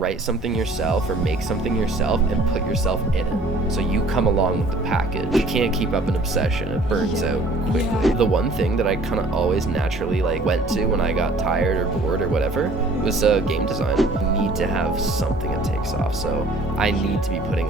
write something yourself or make something yourself and put yourself in it. So you come along with the package. You can't keep up an obsession. It burns out quickly. The one thing that I kind of always naturally went to when I got tired or bored or whatever was game design. You need to have something that takes off. So I need to be putting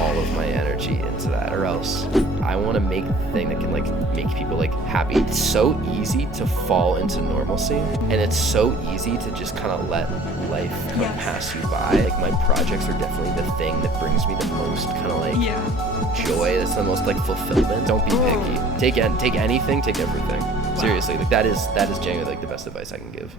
all of my energy into that, or else I want to make the thing that can make people happy. It's so easy to fall into normalcy, and it's so easy to just kind of let life pass you by. My projects are definitely the thing that brings me the most kind of joy. It's the most fulfillment. Don't be picky. Take anything, take everything. Wow. Seriously, that is genuinely the best advice I can give.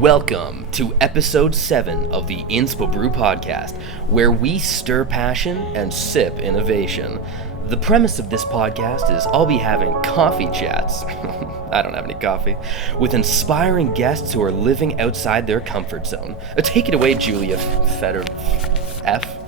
Welcome to episode 7 of the inspobrew podcast, where we stir passion and sip innovation. The premise of this podcast is I'll be having coffee chats, I don't have any coffee, with inspiring guests who are living outside their comfort zone. Take it away, Julia Feder F.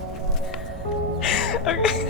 Okay.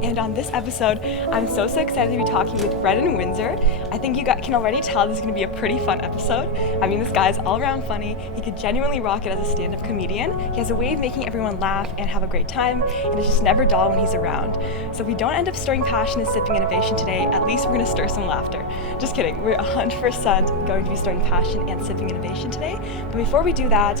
And on this episode, I'm so excited to be talking with Brennan Windsor. I think you guys can already tell this is going to be a pretty fun episode. I mean, this guy's all around funny. He could genuinely rock it as a stand-up comedian. He has a way of making everyone laugh and have a great time, and it's just never dull when he's around. So if we don't end up stirring passion and sipping innovation today, at least we're going to stir some laughter. Just kidding. We're 100% going to be stirring passion and sipping innovation today. But before we do that,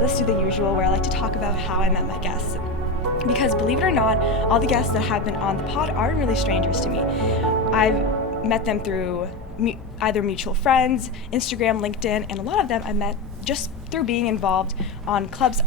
let's do the usual, where I like to talk about how I met my guests. Because believe it or not, all the guests that have been on the pod aren't really strangers to me. I've met them through either mutual friends, Instagram, LinkedIn, and a lot of them I met just through being involved on clubs,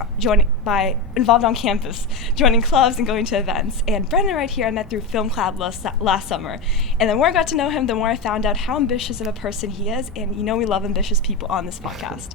involved on campus, joining clubs and going to events. And Brennan right here I met through Film Club last summer. And the more I got to know him, the more I found out how ambitious of a person he is, and we love ambitious people on this podcast.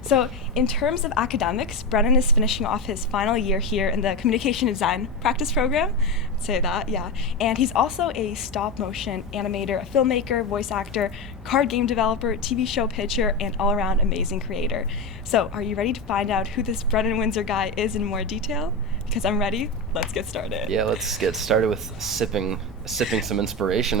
So in terms of academics, Brennan is finishing off his final year here in the communication design practice program. Say that, yeah. And he's also a stop motion animator, a filmmaker, voice actor, card game developer, TV show pitcher, and all around amazing creator. So are you ready to find out who this Brennan Windsor guy is in more detail? Because I'm ready. Let's get started. Yeah, let's get started with sipping some inspiration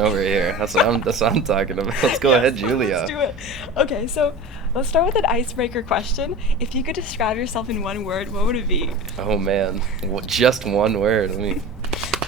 over here. That's what I'm talking about. Let's go ahead, Julia. Let's do it. Okay, so let's start with an icebreaker question. If you could describe yourself in one word, what would it be? Oh man, just one word. Let me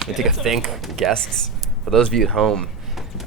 take a think, guests. For those of you at home,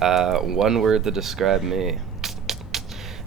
one word to describe me.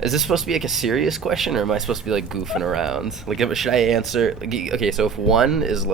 Is this supposed to be a serious question, or am I supposed to be goofing around? Should I answer? Okay, so if 1 is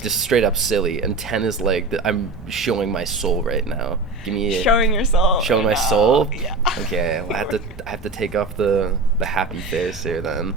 just straight up silly, and 10 is I'm showing my soul right now. Give me showing your soul. Showing my soul. Yeah. Okay, well, I have to take off the happy face here. Then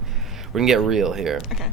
we're gonna get real here. Okay.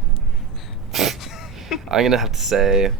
I'm gonna have to say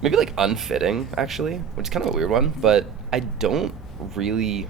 maybe unfitting, actually, which is kind of a weird one, but I don't really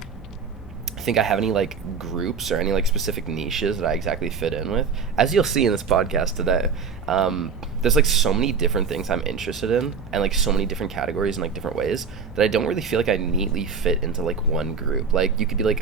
think I have any groups or any specific niches that I exactly fit in with. As you'll see in this podcast today, there's so many different things I'm interested in, and so many different categories and different ways that I don't really feel I neatly fit into one group. You could be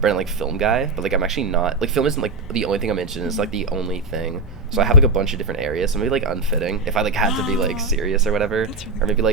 Brennan film guy, but I'm actually not. Film isn't the only thing I'm interested in. It's the only thing. So I have a bunch of different areas. So maybe unfitting if I had to be serious or whatever, or maybe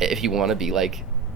if you want to be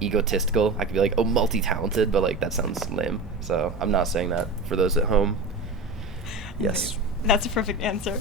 egotistical, I could be multi-talented, but that sounds lame, so I'm not saying that for those at home. Yes, that's a perfect answer.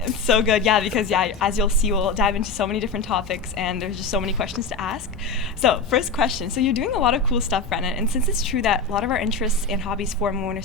It's so good, because as you'll see, we'll dive into so many different topics, and there's just so many questions to ask. So first question, so you're doing a lot of cool stuff, Brennan, and since it's true that a lot of our interests and hobbies form when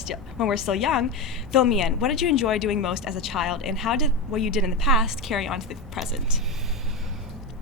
we're still young, fill me in. What did you enjoy doing most as a child, and how did what you did in the past carry on to the present?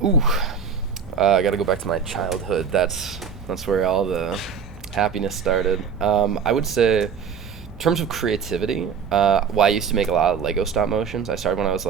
Ooh. I gotta go back to my childhood. That's where all the happiness started. I would say, in terms of creativity, I used to make a lot of Lego stop motions. I started when I was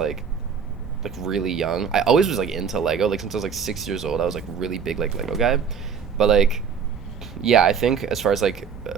really young. I always was into Lego. Since I was 6 years old, I was really big Lego guy. But I think as far as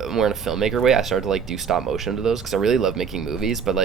more in a filmmaker way, I started to do stop motion to those because I really love making movies. But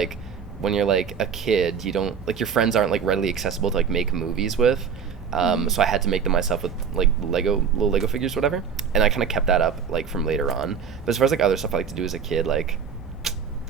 when you're a kid, you don't your friends aren't readily accessible to make movies with. So I had to make them myself with little Lego figures, whatever, and I kind of kept that up from later on. But as far as other stuff I like to do as a kid,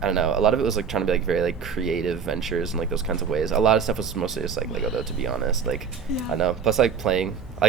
I don't know, a lot of it was like trying to be like very like creative ventures and like those kinds of ways. A lot of stuff was mostly just like Lego though, to be honest. Like Yeah. I don't know. Plus I like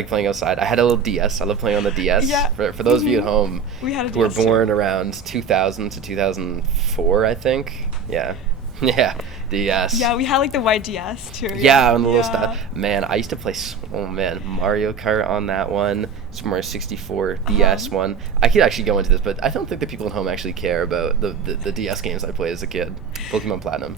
playing outside. I had a little DS. I love playing on the DS. Yeah. For those of you at home We had a who were DS too. born around 2000 to 2004, I think. Yeah. Yeah. DS. Yeah, we had like the white DS too. Yeah, on the little stuff. Man, I used to play, Mario Kart on that one, Super Mario 64, DS Uh-huh. one. I could actually go into this, but I don't think the people at home actually care about the DS games I played as a kid. Pokemon Platinum,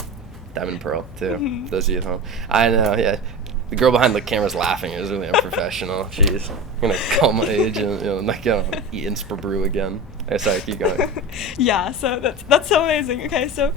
Diamond and Pearl, too. Mhm. Those of you at home. I know, yeah. The girl behind the camera's laughing. It was really unprofessional. Jeez. I'm going to call my age and, eat inspobrew again. Okay, sorry, keep going. Yeah, so that's so amazing. Okay, so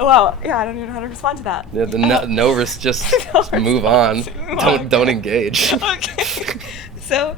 oh, wow, yeah, I don't even know how to respond to that. Yeah, just No move on. response. Move on, Don't okay. engage. Okay. So,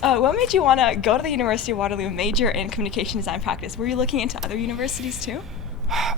what made you want to go to the University of Waterloo, major in communication design practice? Were you looking into other universities too?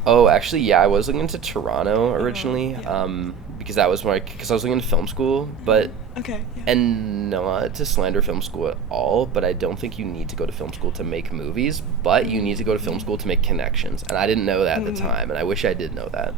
Oh, actually, yeah, I was looking into Toronto originally, yeah. because that was because I was looking into film school, but Okay. Yeah. and not to slander film school at all, but I don't think you need to go to film school to make movies, but you need to go to film school to make connections, and I didn't know that at the time, and I wish I did know that.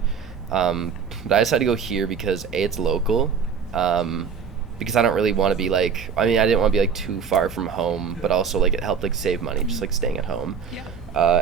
But I decided to go here because A, it's local, because I don't really want to be like, I didn't want to be like too far from home, but also like it helped like save money, just like staying at home. Yeah.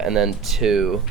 And then two,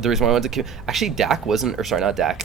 the reason why I went to actually DAC wasn't, or sorry, not DAC.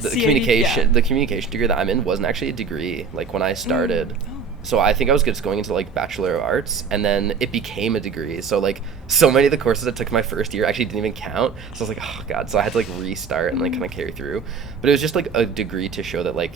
The CAD, communication yeah. the communication degree that I'm in wasn't actually a degree like when I started. Oh. So I think I was just going into like Bachelor of Arts, and then it became a degree. So like so many of the courses I took my first year actually didn't even count. So I was like, oh god. So I had to like restart and like kind of carry through. But it was just like a degree to show that like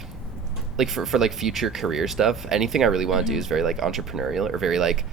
for like future career stuff, anything I really want to do is very like entrepreneurial or very like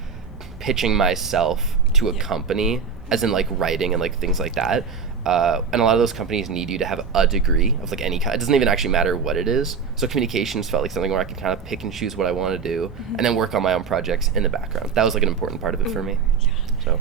pitching myself to a Yeah. company, as in like writing and like things like that. And a lot of those companies need you to have a degree of like any kind. It doesn't even actually matter what it is. So communications felt like something where I could kind of pick and choose what I want to do, and then work on my own projects in the background. That was like an important part of it for me. Yeah. So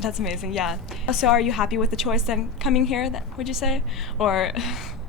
That's amazing. Yeah. So, are you happy with the choice then coming here? Would you say, or?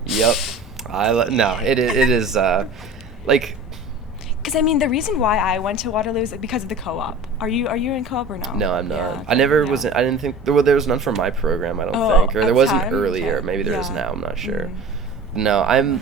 yep, no, it is like. Because the reason why I went to Waterloo is because of the co-op. Are you in co-op or no? No, I'm not. Yeah, I never yeah. was. I didn't think there was none for my program. I don't Oh, think, or there at wasn't time? earlier. Okay. Maybe there is Yeah. now. I'm not sure. Mhm. No, I'm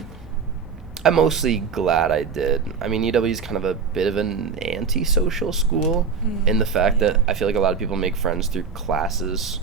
mostly glad I did. UW is kind of a bit of an antisocial school in the fact that I feel like a lot of people make friends through classes,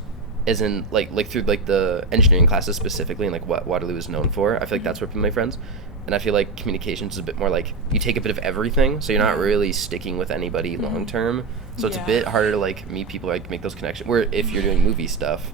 as in like through like the engineering classes specifically, and like what Waterloo is known for. I feel like that's where people make friends. And I feel like communications is a bit more like you take a bit of everything, so you're not really sticking with anybody long term. So it's a Yeah. bit harder to like meet people, like make those connections. Where if you're doing movie stuff,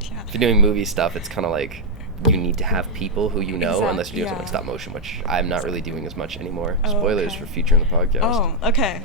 Yeah. if you're doing movie stuff, it's kind of like you need to have people who you know, unless you're doing something like stop motion, which I'm not really doing as much anymore. Oh, Spoilers okay. for future in the podcast. Oh, okay.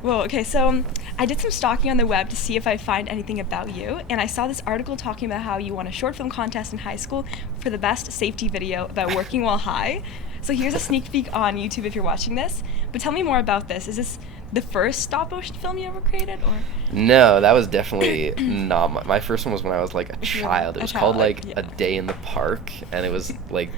Well, okay, so I did some stalking on the web to see if I find anything about you, and I saw this article talking about how you won a short film contest in high school for the best safety video about working while high. So here's a sneak peek on YouTube if you're watching this. But tell me more about this. Is this the first stop motion film you ever created, or? No, that was definitely not my first one. Was when I was like a Really? child. It A was child, called like yeah. A Day in the Park, and it was like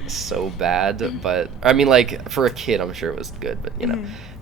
so bad. But like for a kid, I'm sure it was good. But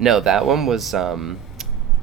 no, that one was.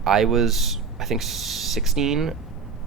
I was, I think 16,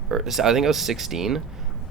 or I think I was 16,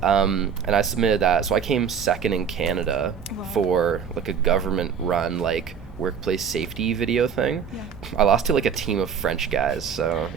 and I submitted that. So I came second in Canada Wow. for like a government-run like workplace safety video thing. Yeah. I lost to like a team of French guys, so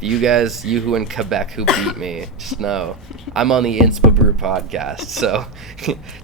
you who in Quebec who beat me, just know I'm on the inspobrew podcast. So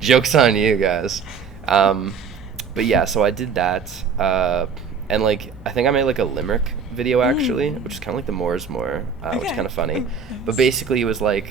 jokes on you guys. But yeah, so I did that, and like I think I made like a limerick video actually, which is kind of like the more is more, which is Okay. kind of funny. Nice. But basically it was like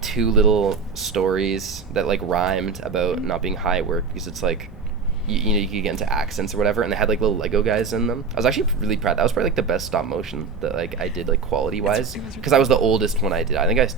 two little stories that like rhymed about not being high at work, because it's like you could get into accents or whatever, and they had like little Lego guys in them. I was actually really proud. That was probably like the best stop motion that like I did like quality wise, It was because I was the oldest when I did. I think I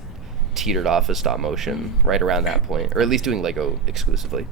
teetered off as stop motion right around that point, or at least doing Lego exclusively.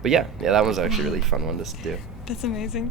But yeah, that was actually a really fun one to do. That's amazing.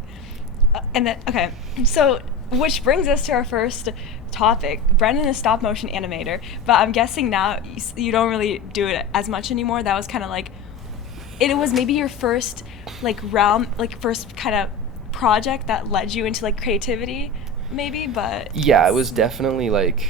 And then, okay, so which brings us to our first topic. Brennan is stop motion animator, but I'm guessing now you don't really do it as much anymore. That was kind of like, it was maybe your first like realm, like first kind of project that led you into like creativity, maybe. But Yeah, it was definitely like,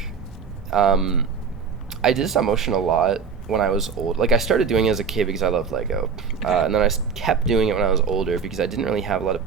I did stop motion a lot when I was old. Like, I started doing it as a kid because I loved Lego. And then I kept doing it when I was older because I didn't really have a lot of,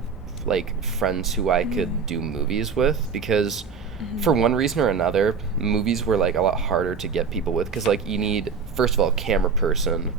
like, friends who I could do movies with because for one reason or another, movies were, like, a lot harder to get people with because, like, you need, first of all, a camera person,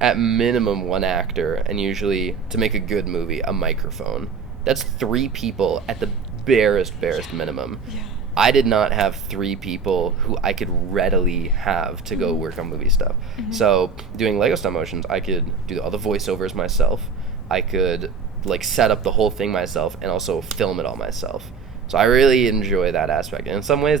at minimum one actor, and usually, to make a good movie, a microphone. That's 3 people at the barest minimum. Yeah. I did not have 3 people who I could readily have to go work on movie stuff. So doing Lego stop motions, I could do all the voiceovers myself. I could like set up the whole thing myself and also film it all myself. So I really enjoy that aspect. And in some ways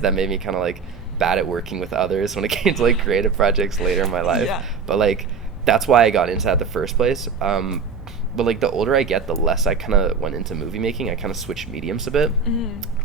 that made me kind of like bad at working with others when it came to like creative projects later in my life. Yeah. But like that's why I got into that in the first place. But like the older I get, the less I kind of went into movie making. I kind of switched mediums a bit.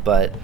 But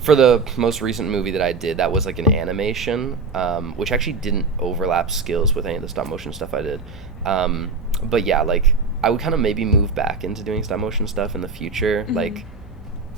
for the most recent movie that I did, that was like an animation, which actually didn't overlap skills with any of the stop motion stuff I did. But yeah, like I would kind of maybe move back into doing stop motion stuff in the future, like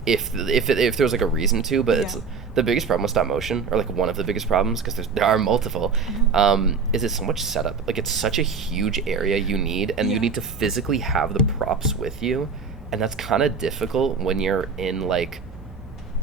if there was like a reason to. But it's the biggest problem with stop motion, or like one of the biggest problems, because there are multiple, is it's so much setup. Like it's such a huge area you need, and you need to physically have the props with you, and that's kind of difficult when you're in like.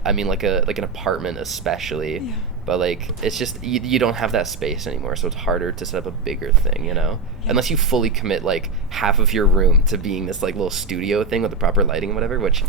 I mean, like an apartment especially, but like it's just you don't have that space anymore, so it's harder to set up a bigger thing, you know, unless you fully commit like half of your room to being this like little studio thing with the proper lighting and whatever, which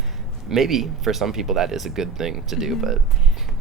maybe for some people that is a good thing to do, but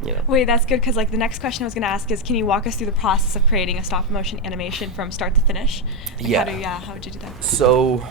you know. Wait, that's good because like the next question I was going to ask is, can you walk us through the process of creating a stop motion animation from start to finish? Like, how would you do that? So,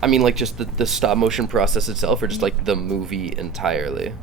I mean, like just the stop motion process itself, or just like the movie entirely.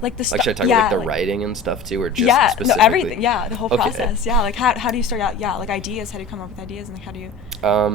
Like the like should I talk about like the writing and stuff too, or just specifically? No, everything. Yeah, the whole process. Yeah, like how do you start out? Yeah, like ideas. How do you come up with ideas, and like how do you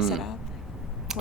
set up?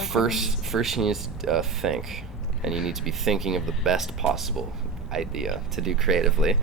First you need to think, and you need to be thinking of the best possible idea to do creatively,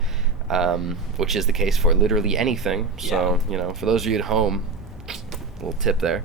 which is the case for literally anything. So you know, for those of you at home, a little tip there.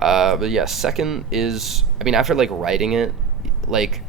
But yeah, second is, I mean, after like writing it, like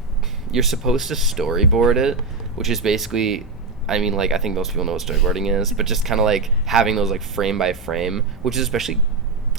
you're supposed to storyboard it. Which is basically, I mean, like, I think most people know what storyboarding is, but just kind of, like, having those, like, frame by frame, which is especially,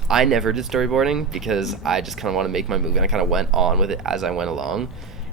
I never did storyboarding because I just kind of want to make my movie, and I kind of went on with it as I went along.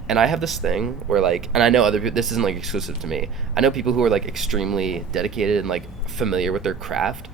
And I have this thing where, like, and I know other people, this isn't, like, exclusive to me. I know people who are, like, extremely dedicated and, like, familiar with their craft.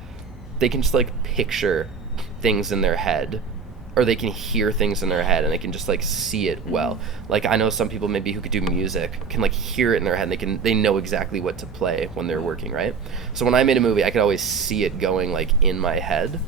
They can just, like, picture things in their head, or they can hear things in their head and they can just like see it well. Like I know some people maybe who could do music can like hear it in their head and they know exactly what to play when they're working, right? So when I made a movie, I could always see it going like in my head,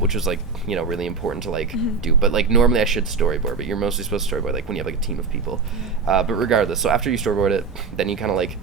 which was like, you know, really important to like do. But like normally I should storyboard, but you're mostly supposed to storyboard like when you have like a team of people. But regardless, so after you storyboard it, then you kind of like,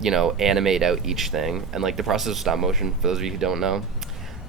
you know, animate out each thing. And like the process of stop motion, for those of you who don't know,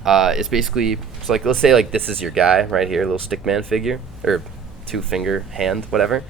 it's basically, so like let's say like this is your guy right here, little stickman figure, or 2-finger hand, whatever.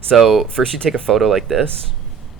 So first you take a photo like this,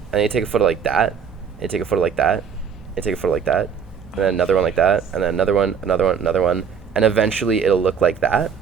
and then you take a photo like that, and you take a photo like that, and you take a photo like that, and then another one like that, and then another one, and eventually it'll look like that.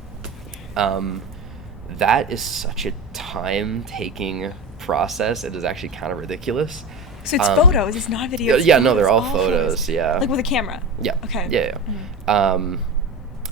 That is such a time-taking process. It is actually kind of ridiculous. So it's photos, it's not videos. Yeah, no, they're all photos, yeah. Like with a camera? Yeah. Okay. Yeah.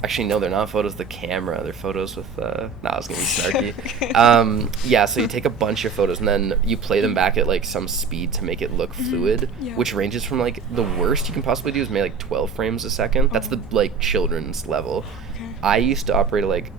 Actually, no, they're not photos of the camera. They're photos with, I was going to be snarky. Yeah, so you take a bunch of photos, and then you play them back at, like, some speed to make it look fluid, which ranges from, like, the worst you can possibly do is maybe, like, 12 frames a second. That's the, like, children's level. Okay. I used to operate at, like,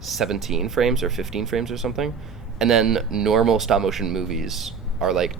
17 frames or 15 frames or something, and then normal stop-motion movies are, like,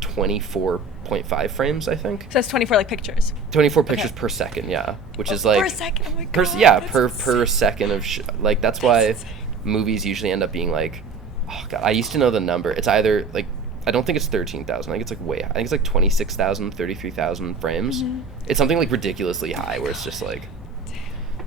24.5 frames, I think. So that's 24 like pictures. 24 pictures per second, yeah, which is like per second. Oh my god. per second of like that's why movies usually end up being like, oh god, I used to know the number. It's either like, I don't think it's 13,000. I think it's like way high. I think it's like 26,000, 33,000 frames. It's something like ridiculously high where it's just like.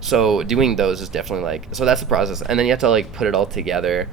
So doing those is definitely like, so that's the process, and then you have to like put it all together.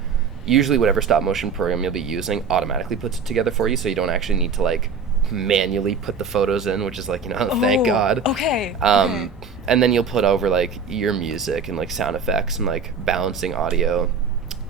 Usually whatever stop motion program you'll be using automatically puts it together for you, so you don't actually need to like manually put the photos in, which is like, you know, thank God. Okay. And then you'll put over like your music and like sound effects and like balancing audio.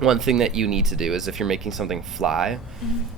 One thing that you need to do is if you're making something fly,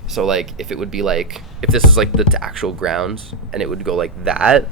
so like if it would be like, if this is like the actual ground and it would go like that,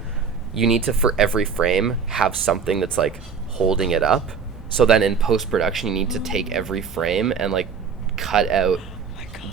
you need to, for every frame, have something that's like holding it up. So then in post-production, you need to take every frame and like cut out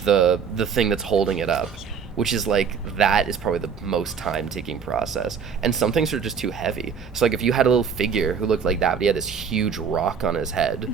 the thing that's holding it up, which is like, that is probably the most time-taking process. And some things are just too heavy. So like if you had a little figure who looked like that, but he had this huge rock on his head,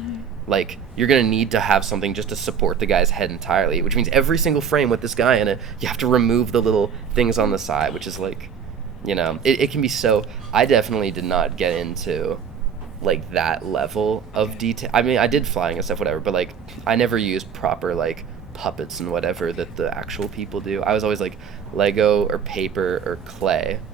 like you're gonna need to have something just to support the guy's head entirely, which means every single frame with this guy in it, you have to remove the little things on the side, which is like, you know, it can be so. I definitely did not get into like that level of detail. I mean, I did flying and stuff, whatever, but like I never used proper like puppets and whatever that the actual people do. I was always like Lego or paper or clay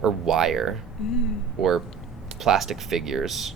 or wire or plastic figures.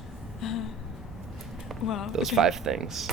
Wow. Those 5 things.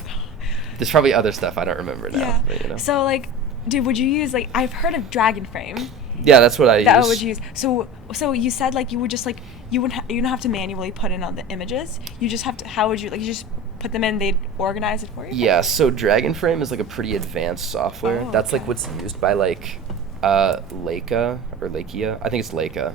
There's probably other stuff I don't remember now. Yeah. But, you know. So like, dude, would you use like, I've heard of dragon frame. Yeah, that's what I use. That would you use. So you said like you would just like you don't have to manually put in all the images. You just have to. How would you like? You just put them in. They'd organize it for you. Yeah. So Dragon Frame is like a pretty advanced software. Oh, that's like okay. what's used by like Leica or Leica. I think it's Leica.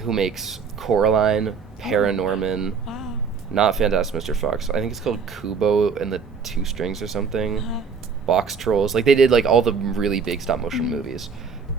Who makes Coraline, Paranorman. Wow. Not Fantastic Mr. Fox. I think it's called Kubo and the 2 Strings or something. Box Trolls. Like they did like all the really big stop motion movies.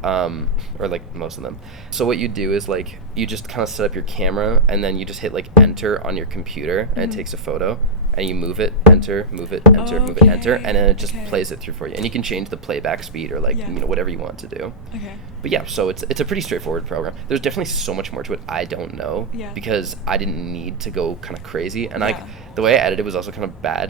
Or like most of them. So what you do is like you just kind of set up your camera and then you just hit like enter on your computer and it takes a photo and you move it, enter, move it, enter, move it, enter, and then it just plays it through for you. And you can change the playback speed or like you know, whatever you want to do. Okay. But yeah, so it's a pretty straightforward program. There's definitely so much more to it I don't know because I didn't need to go kind of crazy. And like the way I edited was also kind of bad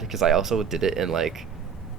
because I also did it in like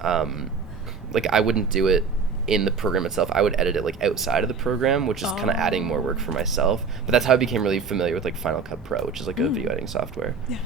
I wouldn't do it in the program itself. I would edit it like outside of the program, which is kind of adding more work for myself. But that's how I became really familiar with like Final Cut Pro, which is like a video editing software. Yeah.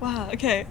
Wow. Okay.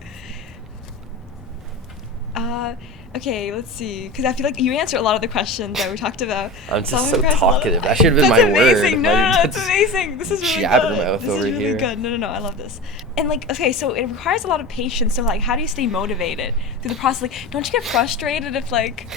Okay, let's see. Because I feel like you answered a lot of the questions that we talked about. I'm just so talkative. That should have been my amazing. word. No, that's amazing. This is really Jabbermouth good. This over is really here. good. No, I love this. And like, okay, so it requires a lot of patience. So like, how do you stay motivated through the process? Like, don't you get frustrated if like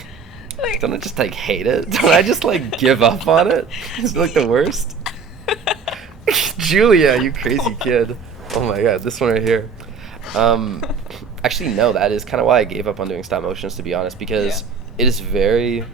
don't I just like hate it? Don't I just like give up on it? It's like the worst. Julia, you crazy kid. Oh my god, this one right here. Actually, no, that is kind of why I gave up on doing stop motions, to be honest, because it is very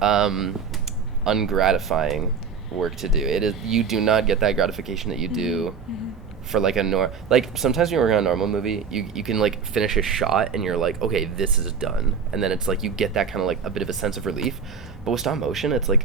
ungratifying work to do. It is, you do not get that gratification that you do for like like sometimes when you're working on a normal movie, you can like finish a shot and you're like, okay, this is done, and then it's like you get that kind of like a bit of a sense of relief. But with stop motion, it's like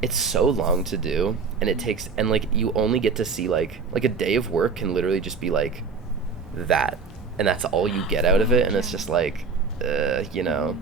it's so long to do, and it takes, and like you only get to see like a day of work can literally just be like that, and that's all you get out of it. And it's just like you know,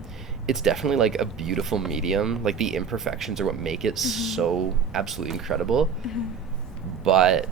it's definitely like a beautiful medium. Like the imperfections are what make it so absolutely incredible. But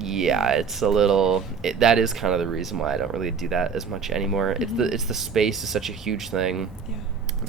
yeah, it's a little, that is kind of the reason why I don't really do that as much anymore. It's the space is such a huge thing.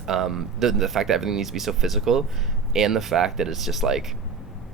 The fact that everything needs to be so physical, and the fact that it's just like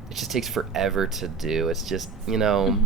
it just takes forever to do. It's just, you know,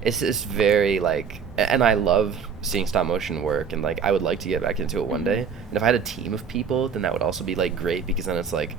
it's very like, and I love seeing stop motion work, and like I would like to get back into it one day. And if I had a team of people, then that would also be like great, because then it's like,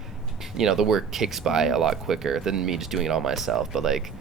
you know, the work kicks by a lot quicker than me just doing it all myself. But like,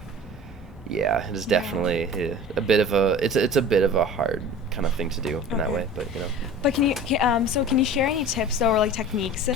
yeah, it is definitely a bit of a, it's a bit of a hard kind of thing to do in that way, but you know. But can you share any tips though, or like techniques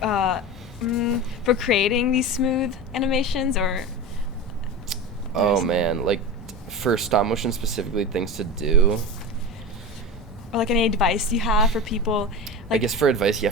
for creating these smooth animations, or? Oh man, like for stop motion specifically, things to do. Or like any advice you have for people? Like, I guess for advice,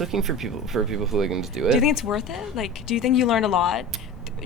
looking for people who are going to do it. Do you think it's worth it? Like, do you think you learned a lot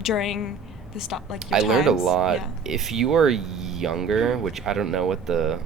during the stop, like your I learned a times? lot. Yeah. If you are younger, which I don't know what the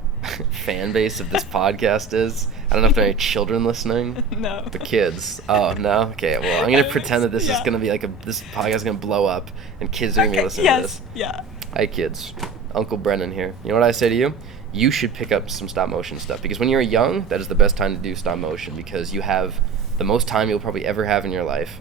fan base of this podcast is. I don't know if there are any children listening. No. The kids. Oh, no? Okay, well, I'm going to pretend that this is going to be like this podcast is going to blow up and kids are going to be listening to this. Yeah. Hi, kids. Uncle Brennan here. You know what I say to you? You should pick up some stop motion stuff, because when you're young, that is the best time to do stop motion, because you have the most time you'll probably ever have in your life,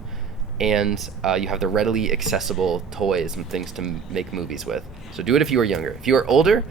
and you have the readily accessible toys and things to make movies with. So do it if you are younger. If you are older,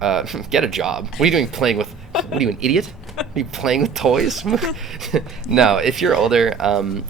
get a job. What are you doing playing with? What are you, an idiot? Are you playing with toys? No, if you're older,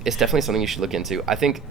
it's definitely something you should look into. I think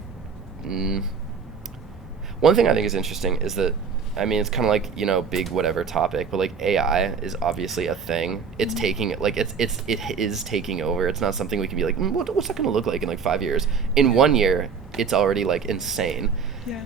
One thing I think is interesting is that, I mean, it's kind of like, you know, big whatever topic, but like AI is obviously a thing. It's taking, like, it is taking over. It's not something we can be like, what's that going to look like in like 5 years? In 1 year, it's already like insane. Yeah.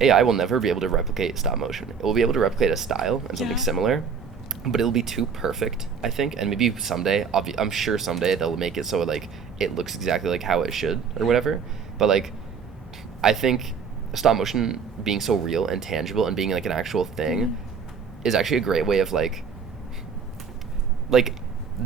AI will never be able to replicate stop motion. It will be able to replicate a style and something similar, but it'll be too perfect, I think. And maybe someday, I'm sure someday they'll make it so like it looks exactly like how it should or whatever. But like, I think stop motion being so real and tangible and being like an actual thing is actually a great way of like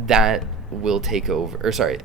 that will take over, or sorry,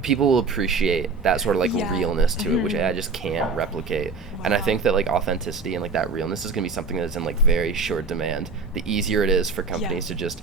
people will appreciate that sort of like realness to it, which I just can't replicate. And I think that like authenticity and like that realness is going to be something that's in like very short demand. The easier it is for companies to just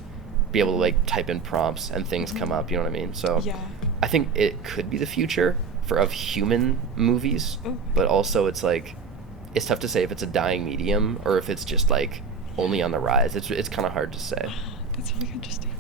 be able to like type in prompts and things come up, you know what I mean? So I think it could be the future of human movies, but also it's like, it's tough to say if it's a dying medium or if it's just like only on the rise. It's kind of hard to say. That's really interesting.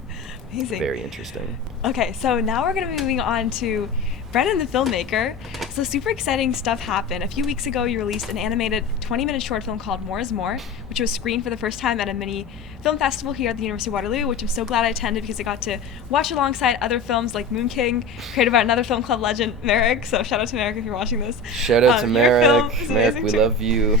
Amazing. Very interesting. Okay, so now we're going to be moving on to Brennan the filmmaker. So super exciting stuff happened. A few weeks ago, you released an animated 20-minute short film called More is More, which was screened for the first time at a mini film festival here at the University of Waterloo, which I'm so glad I attended because I got to watch alongside other films like Moon King, created by another film club legend, Merrick. So shout out to Merrick if you're watching this. Shout out to Merrick. Merrick, we love you.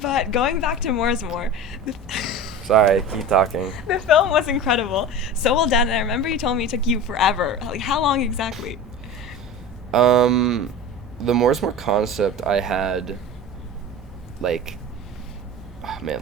But going back to More is More. Sorry, keep talking. The film was incredible. So well done, and I remember you told me it took you forever. Like, how long exactly? The More is More concept I had, like,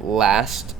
last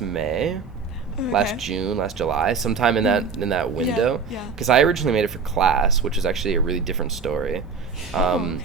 May, last June, last July, sometime in that window. Yeah. Because I originally made it for class, which is actually a really different story.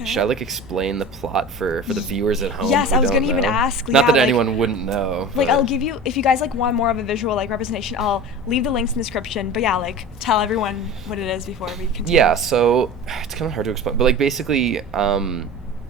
Should I like explain the plot for the viewers at home? Yes, I was gonna even ask. Not that anyone wouldn't know. Like, I'll give you, if you guys like want more of a visual like representation, I'll leave the links in the description. But yeah, like tell everyone what it is before we continue. Yeah, so it's kind of hard to explain, but like basically,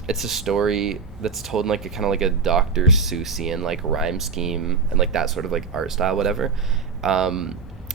it's a story that's told in like a kind of like a Dr. Seussian like rhyme scheme and like that sort of like art style, whatever.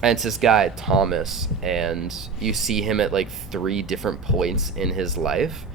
And it's this guy, Thomas, and you see him at like 3 different points in his life,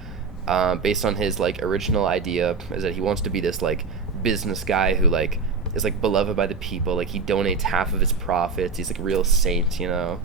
based on his like original idea is that he wants to be this like business guy who like is like beloved by the people, like he donates half of his profits, he's like a real saint, you know.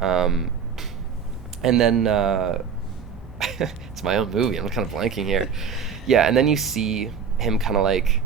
And then it's my own movie, I'm kind of blanking here. Yeah, and then you see him kind of like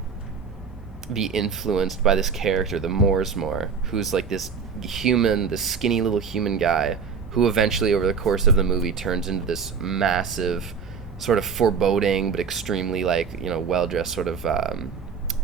be influenced by this character, the Mooresmore, who's like this skinny little human guy who eventually over the course of the movie turns into this massive sort of foreboding but extremely like, you know, well-dressed sort of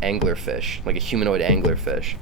anglerfish, like a humanoid anglerfish.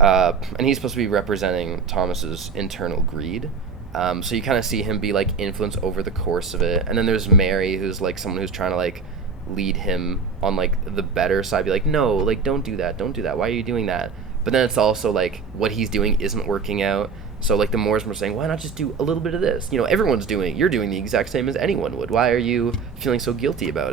And he's supposed to be representing Thomas's internal greed. So you kind of see him be like influenced over the course of it. And then there's Mary, who's like someone who's trying to like lead him on like the better side, be like, no, like don't do that, why are you doing that? But then it's also like what he's doing isn't working out, so like the Mooresmore saying, why not just do a little bit of this, you know, you're doing the exact same as anyone would, why are you feeling so guilty about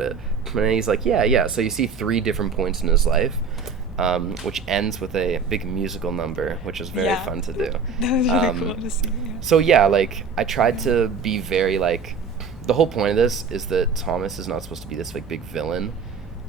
it? And he's like, yeah. So you see 3 different points in his life, which ends with a big musical number, which is very fun to do. That was really cool to see. So yeah, like I tried to be very like, the whole point of this is that Thomas is not supposed to be this like big villain.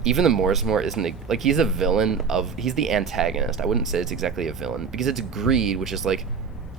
Even the Mooresmore isn't like, he's a villain he's the antagonist. I wouldn't say it's exactly a villain because it's greed, which is like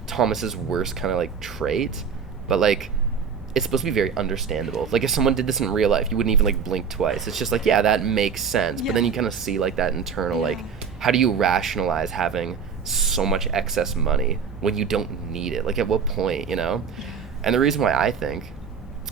Thomas's worst kind of like trait, but like it's supposed to be very understandable. Like if someone did this in real life, you wouldn't even like blink twice. It's just like, yeah, that makes sense. But then you kind of see like that internal like, how do you rationalize having so much excess money when you don't need it? Like at what point, you know? And the reason why I think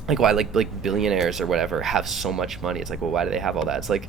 like why like billionaires or whatever have so much money, it's like, well, why do they have all that? It's like,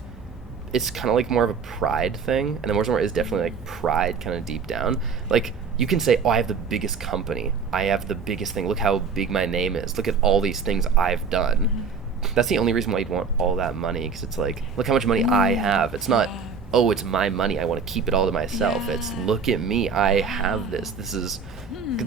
it's kind of like more of a pride thing, and the Mooresmore is definitely like pride kind of deep down. Like you can say, oh, I have the biggest company, I have the biggest thing, look how big my name is, look at all these things I've done. That's the only reason why you'd want all that money, because it's like, look how much money I have. It's not, oh, it's my money, I want to keep it all to myself. It's, look at me, I have this is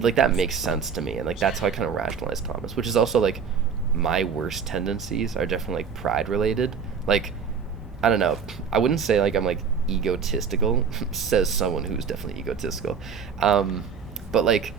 like, that makes sense to me. And like that's how I kind of rationalize Thomas, which is also like my worst tendencies are definitely like pride related. Like I don't know, I wouldn't say like I'm like egotistical says someone who's definitely egotistical, but like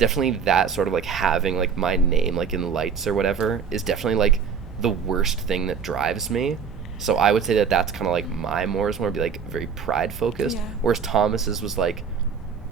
definitely that sort of like having like my name like in lights or whatever is definitely like the worst thing that drives me. So I would say that that's kind of like my more be like very pride focused, Yeah. whereas Thomas's was like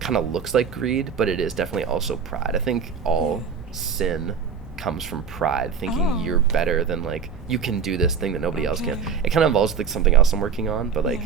kind of looks like greed, but it is definitely also pride. I think all sin comes from pride, thinking you're better than like you can do this thing that nobody else can. It kind of involves like something else I'm working on, but like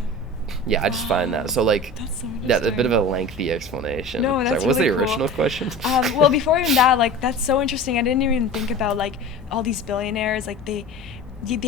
I just find that so like That's so that's a bit of a lengthy explanation. No, that's Sorry, what was really the cool. original question? Well, before even that, like that's so interesting. I didn't even think about like all these billionaires, like they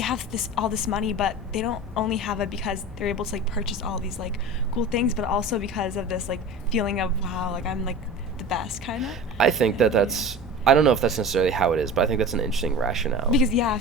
have all this money, but they don't only have it because they're able to like purchase all these like cool things, but also because of this like feeling of wow, like I'm like the best kind of. I think that's I don't know if that's necessarily how it is, but I think that's an interesting rationale. Because yeah.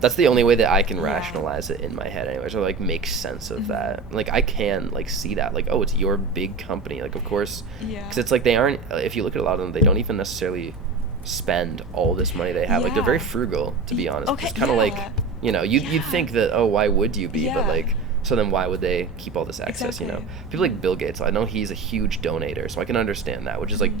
That's the only way that I can rationalize it in my head anyways, or like make sense of that. Like I can like see that like, oh, it's your big company, like of course, because it's like they aren't, if you look at a lot of them, they don't even necessarily spend all this money they have. Like they're very frugal, to be honest. It's kind of like, you know, you'd think that, oh, why would you be, but like, so then why would they keep all this excess, you know? People like Bill Gates, I know he's a huge donator, so I can understand that, which is like,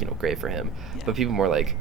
you know, great for him. But people more like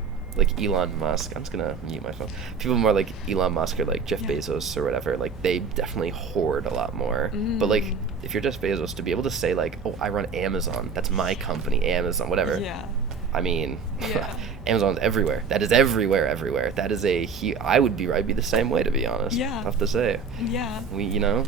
Elon Musk, I'm just gonna mute my phone. People more like Elon Musk or like Jeff Bezos or whatever, like they definitely hoard a lot more. But like if you're Jeff Bezos, to be able to say like, oh, I run Amazon, that's my company, Amazon, whatever. I mean, Amazon's everywhere. That is everywhere. That is I'd be the same way, to be honest. I have to say. You know,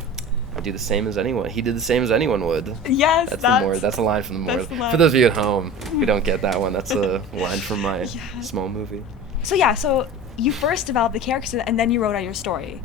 I do the same as anyone. He did the same as anyone would. Yes, that's a line from the Moors. For those of you at home who don't get that one, that's a line from my small movie. So you first developed the characters and then you wrote out your story.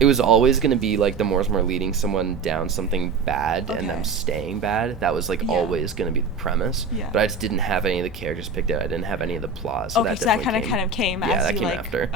It was always going to be like the Mooresmore leading someone down something bad and them staying bad. That was like always going to be the premise. But I just didn't have any of the characters picked out. I didn't have any of the plot. So that kind of came as that came after.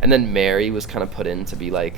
And then Mary was kind of put in to be like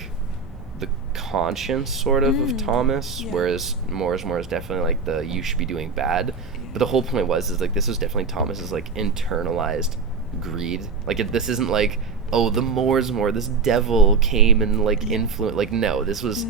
the conscience sort of Thomas, whereas Mooresmore is definitely like the you should be doing bad. But the whole point is like this was definitely Thomas's like internalized greed. Like this isn't like, oh, the Mooresmore, this devil came and like influenced. Like no, this was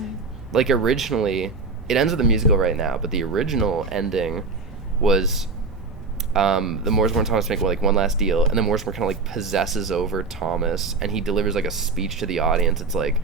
like originally it ends with a musical right now, but the original ending was the Mooresmore and Thomas make like one last deal, and then Mooresmore kind of like possesses over Thomas, and he delivers like a speech to the audience. It's like,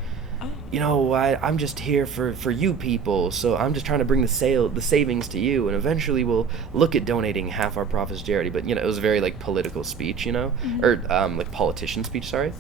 you know, I'm just here for you people, so I'm just trying to bring the savings to you, and eventually we'll look at donating half our profits to charity. But, you know, it was a very, like, political speech, you know? Or, like, politician speech, sorry.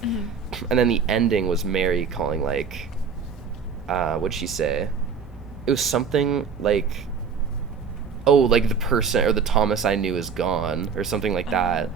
And then the ending was Mary calling, like, what'd she say? It was something like, oh, like, the person, or the Thomas I knew is gone, or something like that.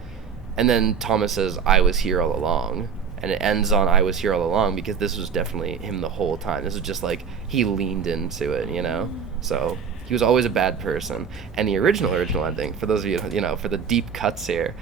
And then Thomas says, I was here all along. And it ends on I was here all along, because this was definitely him the whole time. This was just like he leaned into it, you know? So he was always a bad person. And the original ending, for those of you, you know, for the deep cuts here,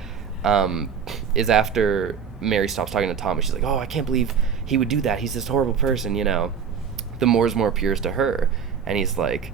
is after Mary stops talking to Thomas. She's like, oh, I can't believe he would do that. He's this horrible person, you know? The Mooresmore appears to her, and he's like,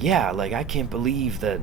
yeah, like, I can't believe that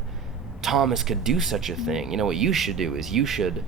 Thomas could do such a thing. You know, what you should do is you should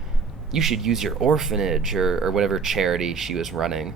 use your orphanage or whatever charity she was running,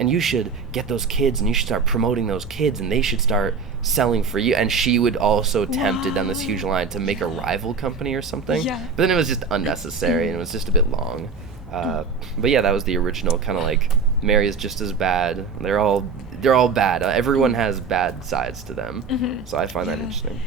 and you should get those kids, and you should start promoting those kids, and they should start selling for you. And she would also tempted down this huge line to make a rival company or something. But then it was just unnecessary, and it was just a bit long. But yeah, that was the original kind of like Mary is just as bad. They're all bad. Everyone has bad sides to them. So I find that interesting.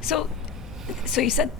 So you said.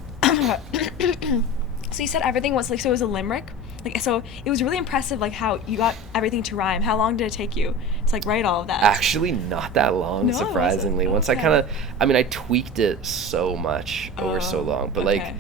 So you said everything was like, so it was a limerick? Like, so it was really impressive, like, how you got everything to rhyme. How long did it take you to, like, write all of that? Actually, not that long, surprisingly. Once I tweaked it so much over so long. But, like,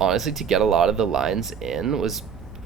honestly, to get a lot of the lines in was,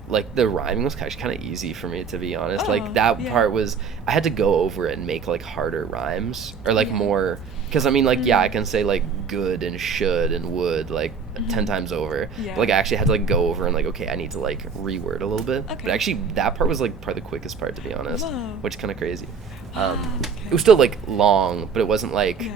like, the rhyming was actually kind of easy for me, to be honest. Like, that part was, I had to go over it and make, like, harder rhymes. Or, like, more, because, I mean, like, I can say, like, good and should and would, like, 10 times over. But, like, I actually had to, like, go over and, like, okay, I need to, like, reword a little bit. But actually, that part was, like, probably the quickest part, to be honest. Which is kind of crazy. It was still, like, long, but it wasn't, like,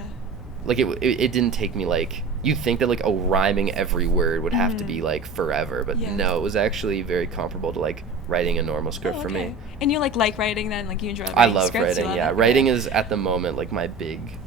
like, it didn't take me, like, you'd think that, like, rhyming every word would have to be, like, forever. But no, it was actually very comparable to, like, writing a normal script for me. And you, like writing then? Like, you enjoy writing I love scripts? writing, Writing is, at the moment, like, my big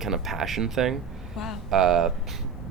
kind of passion thing.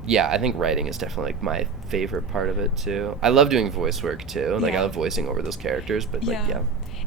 yeah, I think writing is definitely like my favorite part of it too. I love doing voice work too. Like I Yeah. love voicing over those characters, but like yeah.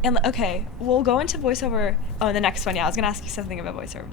And okay, we'll go into voiceover. Oh, the next one. Yeah, I was gonna ask you something about voiceover,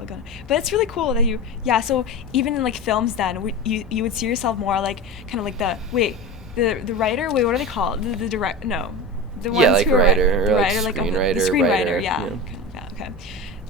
but it's really cool that you. Yeah, so even in like films, then you would see yourself more like kind of like the writer. Wait, what are they called? The direct. No, the ones Yeah, like who are writer, the or like writer, like screenwriter, the screenwriter. writer, Yeah. yeah. Kind of, yeah. Okay.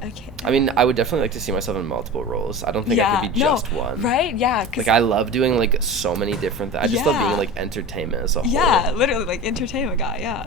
Okay. I mean, I would definitely like to see myself in multiple roles. I don't think I could be just one. Right? Yeah. 'Cause Like I love doing like so many different things. I just love Yeah. being like entertainment as a whole. yeah, literally like entertainment guy. Yeah.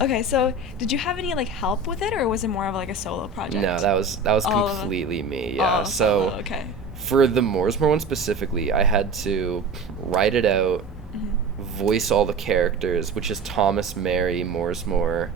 Okay, so did you have any like help with it, or was it more of like a solo project? No, that was All of it? completely me. Yeah. Oh, So solo, okay. for the Mooresmore one specifically, I had to write it out, voice all the characters, which is Thomas, Mary, Mooresmore,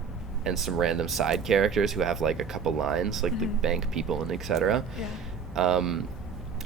and some random side characters who have like a couple lines, like the bank people and etc. Yeah.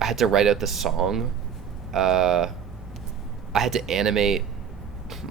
I had to write out the song. I had to animate,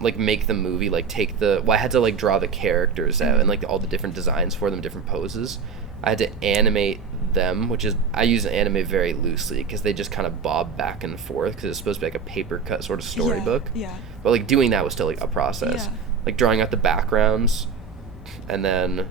like make the movie, like I had to like draw the characters out and like all the different designs for them, different poses. I had to animate them, which is, I use animate very loosely because they just kind of bob back and forth because it's supposed to be like a paper cut sort of storybook. Yeah. But like doing that was still like a process. Yeah. Like drawing out the backgrounds, and then,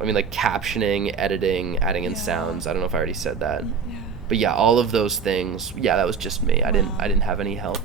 I mean, like captioning, editing, adding in Yeah. sounds. I don't know if I already said that. Yeah. But yeah, all of those things. Yeah, that was just me. I Wow. didn't have any help.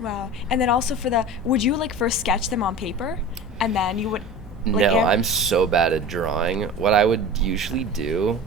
Wow. And then also would you like first sketch them on paper, and then you would? Like, No, I'm so bad at drawing. What I would usually do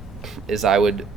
is I would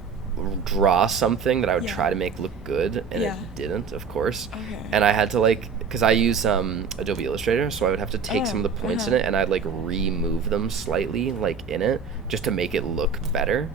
draw something that I would Yeah. try to make look good, and Yeah. it didn't, of course. Okay. And I had to like, because I use Adobe Illustrator, so I would have to take some of the points in it and I'd like remove them slightly, like in it, just to make it look better.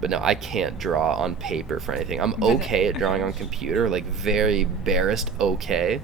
But no, I can't draw on paper for anything. I'm okay at drawing on computer, like very barest okay.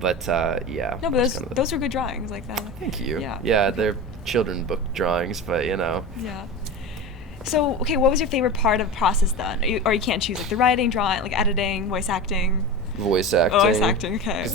But yeah. No, but that's kind of those are good drawings like that. Thank you. Yeah. Yeah, they're children book drawings, but you know. Yeah. So, okay, what was your favorite part of the process then? Or you can't choose, like the writing, drawing, like editing, voice acting. Voice acting. Voice acting, okay. Because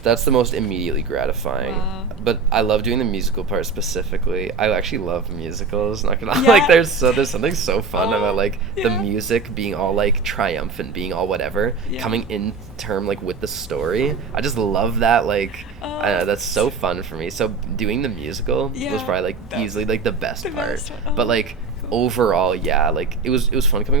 that's the most immediately gratifying. Wow. But I love doing the musical part specifically. I actually love musicals. Not gonna Yeah. like there's something so fun Oh, about like the yeah. music being all like triumphant, being all whatever, Yeah. coming in term like with the story. I just love that. Like I don't know, that's so fun for me. So doing the musical was Yeah, probably like that's easily like the best the part. best one. Oh, But like cool. overall, yeah, like it was fun coming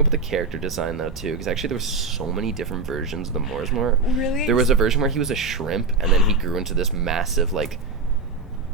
up with the character design though too, because actually there was so many different versions of the Mooresmore. Really? There was a version where he was a shrimp, and then he grew into this massive like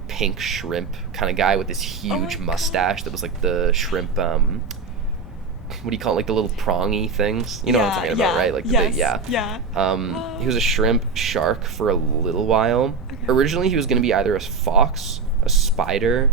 pink shrimp kind of guy with this huge my mustache that was like the shrimp. What do you call it? Like the little prongy things? You know what I'm talking about, right? Like the big, yeah. Yeah. He was a shrimp shark for a little while. Okay. Originally, he was going to be either a fox, a spider,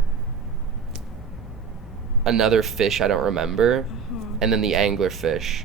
another fish I don't remember, and then the anglerfish.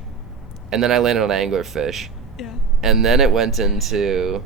And then I landed on anglerfish. Yeah. And then it went into,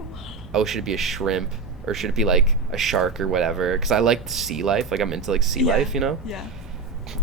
oh, should it be a shrimp? Or should it be like a shark or whatever? Because I like sea life. Like I'm into like sea life, you know? Yeah.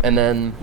And then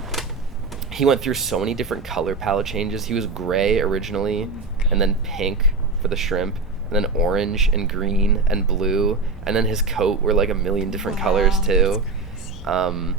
he went through so many different color palette changes. He was gray originally, and then pink for the shrimp, and then orange and green and blue, and then his coat were like a million different colors Wow, too. that's crazy.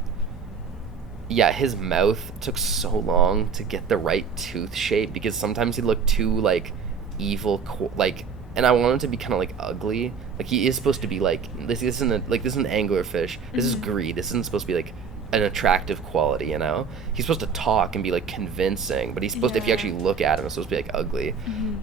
Yeah, his mouth took so long to get the right tooth shape because sometimes he looked too like evil, like, and I want him to be kind of like ugly. Like he is supposed to be like this isn't an anglerfish. This is greed. This isn't supposed to be like an attractive quality, you know. He's supposed to talk and be like convincing, but he's supposed to, if you Yeah. actually look at him, it's supposed to be like ugly.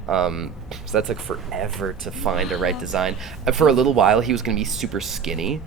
So that's like forever to find a right design. For a little while, he was gonna be super skinny,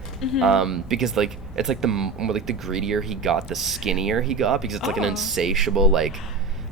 because like it's like the more like the greedier he got, the skinnier he got, because it's like an Oh. insatiable like,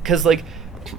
because like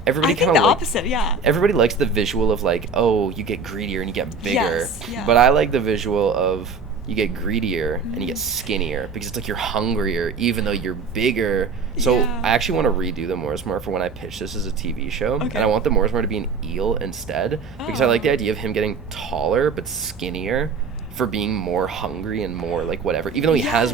everybody I think kind the of like, opposite, yeah. everybody likes the visual of like, oh, you get greedier and you get bigger. Yes, yeah. But I like the visual of you get greedier and you get skinnier because it's like you're hungrier even though you're bigger. So Yeah. I actually want to redo the Mooresmore for when I pitch this as a TV show. Okay. And I want the Mooresmore to be an eel instead because I like the Oh. idea of him getting taller but skinnier for being more hungry and more like whatever. Even though he has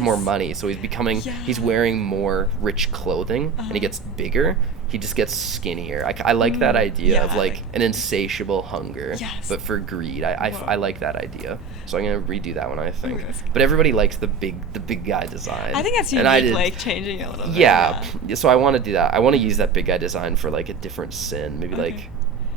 more Yes. money, so he's becoming, he's Yeah. wearing more rich clothing and he gets bigger. He just gets skinnier. I like that idea of yeah. like an insatiable hunger, Yes. but for greed. I Whoa. like that idea. So I'm gonna redo that one, I think. Ooh, that's But everybody likes the big guy design. I think that's And I unique, did- like changing it a little bit. yeah. So I want to do that. I want to use that big guy design for like a different sin. Maybe Okay. like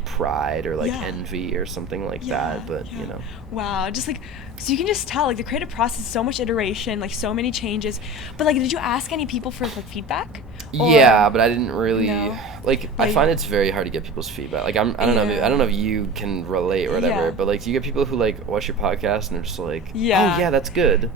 pride or like Yeah. envy or something like Yeah, that, but yeah. you know. Wow, just like, so you can just tell, like, the creative process is so much iteration, like, so many changes. But, like, did you ask any people for, like, feedback? Or- Yeah, but I didn't really No. like. I Yeah, find yeah. it's very hard to get people's feedback. Like I don't know. I don't know if you can relate or whatever. Yeah. But like, do you get people who like watch your podcast and are just like, Yeah. oh yeah, that's good.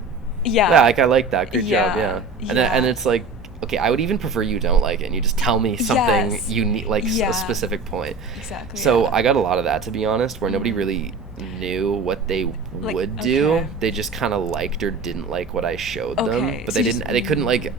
Yeah. Yeah, like I like that. Great Yeah. job. Yeah. And Yeah. and it's like, okay, I would even prefer you don't like it and you just tell me something Yes. you need, like Yeah. a specific point. Exactly. So yeah. I got a lot of that, to be honest, where nobody Mhm. really knew what they Like, would do. okay. They just kind of liked or didn't like what I showed them, Okay, but so they you didn't. just- They couldn't like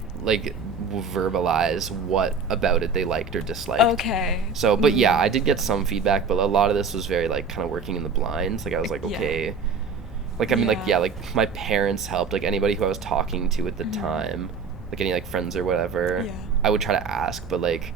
verbalize what about it they liked or disliked. Okay. So, but yeah, Mhm. I did get some feedback, but a lot of this was very like kind of working in the blinds. Like I was like, Yeah. okay. Like I mean, like Yeah. yeah, like my parents helped. Like anybody who I was talking to at the Mhm. time, like any like friends or whatever, Yeah. I would try to ask. But like,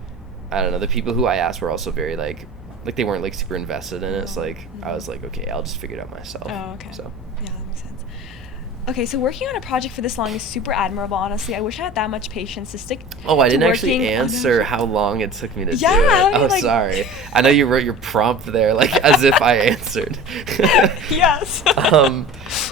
I don't know, the people who I asked were also very like they weren't like super invested in it. So like I was like, okay, I'll just figure it out myself. Oh, okay. So Yeah, that makes sense. Okay, so working on a project for this long is super admirable, honestly. I wish I had that much patience to stick oh, I to didn't actually working on answer it. how long it took me to Yeah, do it. how do you, Oh, like- sorry. I know you wrote your prompt there like as if I answered. Yes.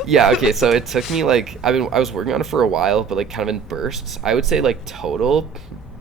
Yeah, okay, so it took me like I was working on it for a while, but like kind of in bursts. I would say like total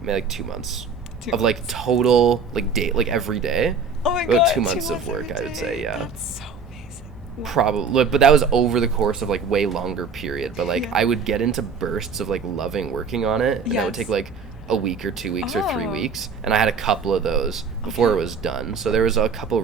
maybe like 2 months 2 of like months. total like day like every day. Oh my About god. 2 months of every work, I would day. say, yeah. That's so amazing. Wow. Probably, but that was over the course of like way longer period. But like Yeah. I would get into bursts of like loving working on it, and that would Yes. take like a week or 2 weeks or 3 Oh. weeks, and I had a couple of those before Okay. it was done. So there was a couple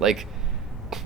like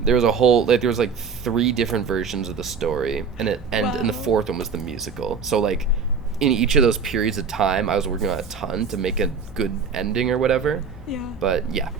there was a whole like there was like 3 different versions of the story, and and the Wow. 4th one was the musical. So like in each of those periods of time, I was working on a ton to make a good ending or whatever. Yeah. But yeah.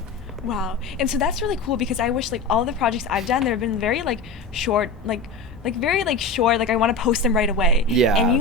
Wow. And so that's really cool because I wish like all the projects I've done, they've been very like short, like very like short, like I want to post them right away. Yeah. And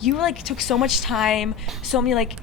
you like took so much time, so many like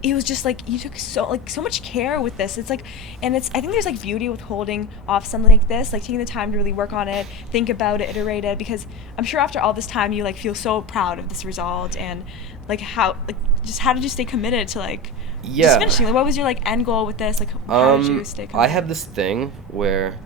it was just like you took so much care with this. It's like, and it's I think there's like beauty with holding off something like this, like taking the time to really work on it, think about it, iterate it, because I'm sure after all this time you like feel so proud of this result and like how did you stay committed to like Yeah. just finishing? Like what was your like end goal with this? Like how did you stay committed? I have this thing where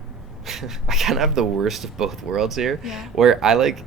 I kind of have the worst of both worlds here, Yeah. where I like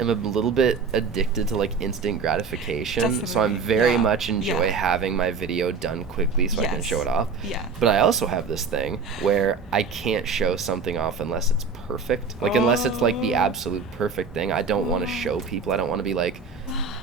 am a little bit addicted to like instant gratification, so I'm Definitely, very yeah, much enjoy yeah. having my video done quickly so I can Yes. show it off. Yeah. But I also have this thing where I can't show something off unless it's perfect. Like unless it's like the Oh. absolute perfect thing. I don't want to show people. I don't want to be like,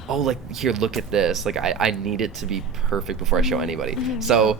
oh, like here, look at this. Like I need it to be perfect before I show anybody. Mhm. So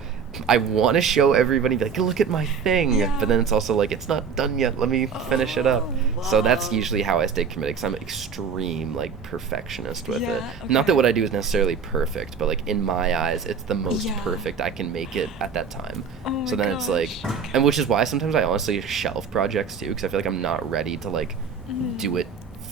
I want to show everybody, be like, look at my thing. Yeah. But then it's also like, it's not done yet. Let me finish it up. Oh, So that's wow. usually how I stay committed, because I'm an extreme like perfectionist with it. Yeah, Not that okay. what I do is necessarily perfect, but like in my eyes, it's the most Yeah. perfect I can make it at that time. Oh So my then it's like, gosh. and which is why sometimes I honestly shelf projects too, because I feel like I'm not ready to like Mhm. do it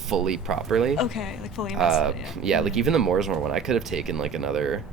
fully properly. Okay, like fully invested. Yeah, like even the Mooresmore one, I could have taken like another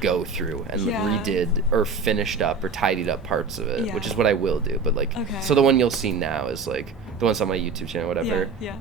go through and Yeah. redid or finished up or tidied up parts of it, which Yeah. is what I will do. But like, Okay. so the one you'll see now is like the one's on my YouTube channel, whatever. Yeah.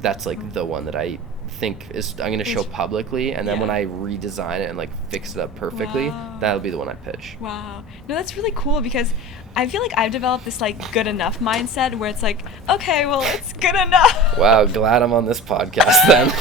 That's like the one that I think I'm gonna show It's- publicly, and then when yeah. I redesign it and like fix it up perfectly, Wow. that'll be the one I pitch. Wow. No, that's really cool because I feel like I've developed this like good enough mindset where it's like, okay, well, it's good enough. Wow, glad I'm on this podcast then.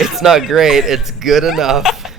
It's not great, it's good enough.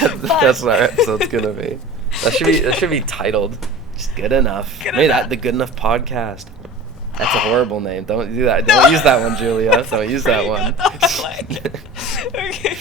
That's what our episode's gonna be. That should be titled just good enough. Good Maybe enough. the Good Enough Podcast. That's a horrible name. Don't do that. Don't use that one, Julia. Don't use that one. Okay.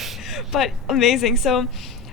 But amazing. So,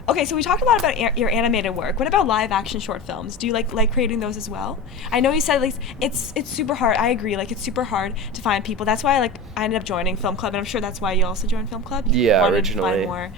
okay, so we talked a lot about your animated work. What about live action short films? Do you like creating those as well? I know you said like it's super hard. I agree. Like it's super hard to find people. That's why I ended up joining film club, and I'm sure that's why you also joined film club. You Yeah, wanted to find originally. more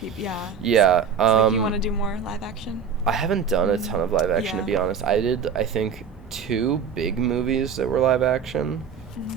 people. Yeah. Yeah. So you want to do more live action? I haven't done a ton of live action, to Yeah. be honest. I did, I think, 2 big movies that were live action.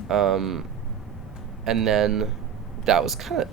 Mm-hmm. And then that was kind of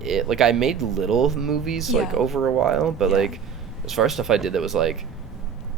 it. Like, I made little movies, like, Yeah. over a while, but, Yeah. like, as far as stuff I did that was, like,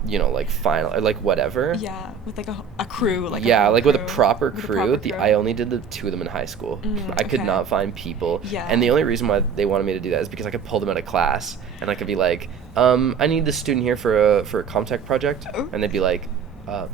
you know, like final or like whatever. Yeah, with like a crew, like yeah, a like crew, with a proper with a crew. proper crew. I only did the 2 of them in high school. I could okay. not find people. Yeah. And the only reason why they wanted me to do that is because I could pull them out of class and I could be like, I need this student here for a Comtech project, and they'd be like,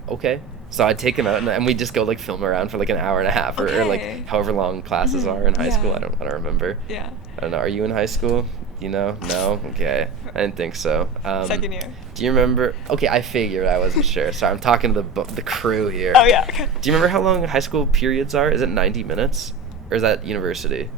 okay. So I'd take them out and we'd just go like film around for like an hour and a half or like however long classes are in high school. I don't remember. Yeah. I don't know. Are you in high school? You know? No? Okay. I didn't think so. Second year. Do you remember? Okay, I figured. I wasn't sure. So I'm talking to the crew here. Oh, yeah. Okay. Do you remember how long high school periods are? Is it 90 minutes? Or is that university?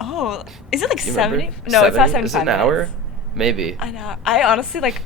Oh, is it like Do you remember? 70? No, it's not 75 Is it an minutes. hour? Maybe. I know. I honestly like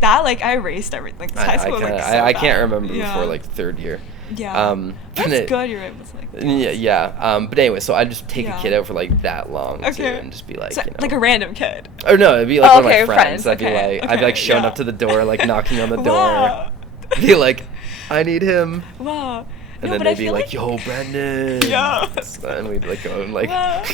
that. Like I erased everything. Like high school. I can't remember yeah. before like third year. Yeah. That's good. You're able to like. Yeah. But anyway, so I'd just take a kid out for like that long too, Okay. and just be like, So, you know, like a random kid. Or no, it'd be like one of my friends. I'd Okay. be like showing yeah. up to the door, like knocking on the door, Wow. be like, I need him. Wow. And No, then but I they'd be feel like, yo, Brendan. Yeah. And we'd like go and like Wow.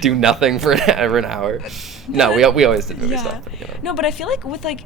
do nothing for an hour. No, we always did movie stuff. But, you know. No, but I feel like with like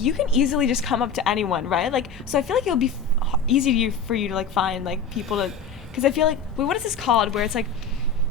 you can easily just come up to anyone, right? Like, so I feel like it'll be easy for you to like find like people to, because I feel like, wait, what is this called? Where it's like,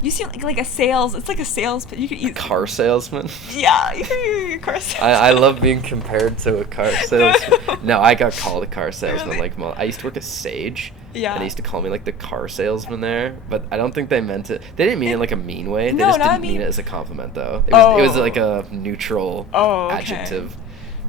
you see like a sales, it's like a sales, you can easily. Car salesman. Yeah, you can be a car salesman. I love being compared to a car salesman. No, I got called a car salesman. Really? Like, I used to work at Sage. Yeah. And they used to call me like the car salesman there, but I don't think they meant it. They didn't mean it in like a mean way. They No, just not didn't mean mean. it as a compliment though. It was like a neutral Okay. adjective.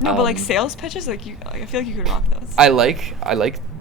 No, but like sales pitches, like I feel like you could rock those. I like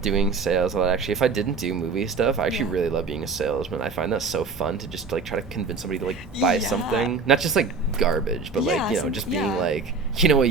doing sales a lot actually. If I didn't do movie stuff, I actually Yeah. really love being a salesman. I find that so fun to just like try to convince somebody to like buy Yeah. something, not just like garbage, but like, you know, just being like, you know what,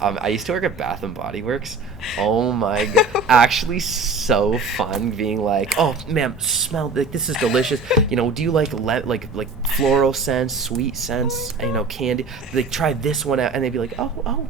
I used to work at Bath and Body Works. Oh my god, actually so fun being like, oh ma'am, smell, like this is delicious. You know, do you like like floral scents, sweet scents, you know, candy? Like try this one out, and they'd be like, oh,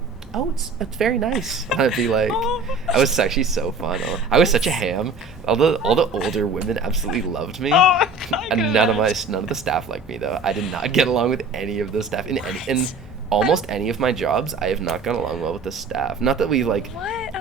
it's very nice. And I'd be like, I was actually so fun. I was such a ham. All the older women absolutely loved me, and none of the staff liked me though. I did not get along with any of the staff in almost any of my jobs. I have not gone along well with the staff. Not that we like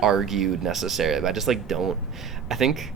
argued necessarily, but I just like don't. I think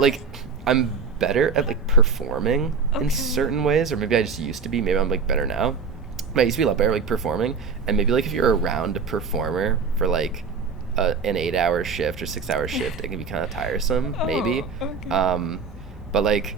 like I'm better at like performing in certain ways, or maybe I just used to be. Maybe I'm like better now. But I used to be a lot better like performing, and maybe like if you're around a performer for like an 8-hour shift or 6-hour shift, it can be kind of tiresome, maybe. But like,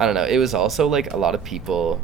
I don't know. It was also like a lot of people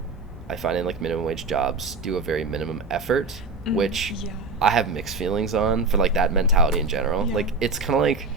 I find in like minimum wage jobs do a very minimum effort, which I have mixed feelings on for like that mentality in general. Like it's kind of like,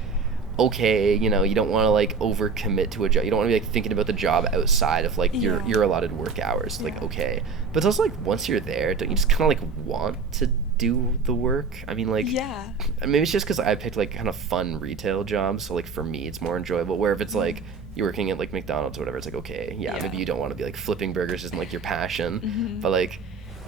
okay, you know, you don't want to like overcommit to a job. You don't want to be like thinking about the job outside of like your allotted work hours. Like, okay, but it's also like once you're there, don't you just kind of like want to do the work? I mean, like, maybe it's just because I picked like kind of fun retail jobs, so like for me it's more enjoyable. Where if it's like you're working at like McDonald's or whatever, it's like, okay, maybe you don't want to be like flipping burgers isn't like your passion, but like,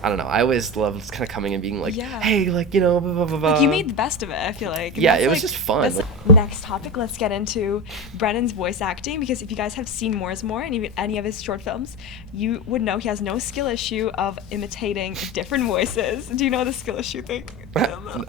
I don't know. I always loved kind of coming and being like, hey, like, you know, blah, blah, blah, blah. Like, you made the best of it, I feel like. And yeah, it was just fun. Next topic, let's get into Brennan's voice acting, because if you guys have seen More is More and even any of his short films, you would know he has no skill issue of imitating different voices. Do you know the skill issue thing?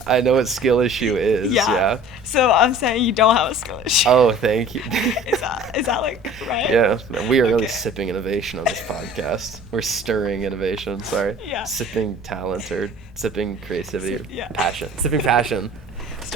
I know what skill issue is, yeah. So I'm saying you don't have a skill issue. Oh, thank you. Is that like, right? Yeah, we are really sipping innovation on this podcast. We're stirring innovation, sorry. Yeah. Sipping talent or sipping creativity or passion. Sipping passion.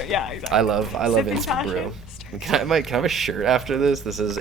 Yeah, exactly. I love Sipping inspobrew. passion. Can I have a shirt after this? This is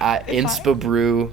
at inspobrew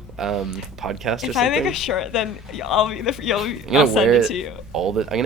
podcast or something. If I make a shirt, then I'll send it to you.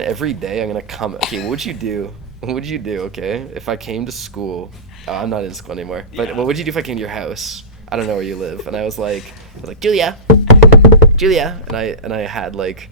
Every day I'm gonna come. Okay, what would you do? What would you do? Okay, if I came to school, I'm not in school anymore. But what would you do if I came to your house? I don't know where you live, and I was like, Julia, and I had like,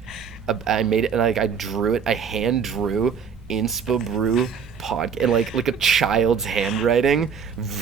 I made it, and I drew it. I hand drew inspobrew podcast and like a child's handwriting,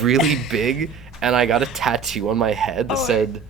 really big, and I got a tattoo on my head that said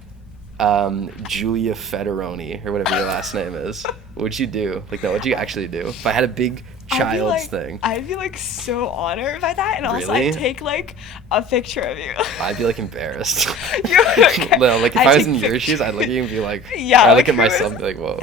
Julia Federoni or whatever your last name is. What would you do? Like, no, what'd you actually do? If I had a big child's thing. I'd be like so honored by that, and also Really? I'd take like a picture of you. I'd be like embarrassed. Okay. No, like if I'd I was take in your pictures. shoes, I'd look at you and be like, Yeah, or I like look at who myself is- and be like, whoa.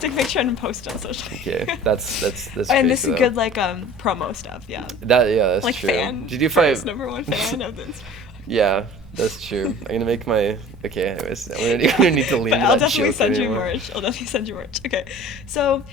Take a picture and post it on social media. Okay, that's And crazy, this is though. good like promo stuff, yeah. That's Like true. fan. Did you first, find? number one fan of this. Yeah, that's true. I'm gonna make my. Okay, anyways, we don't need to lean But into I'll that definitely joke send you anymore. merch. I'll definitely send you merch. Okay. So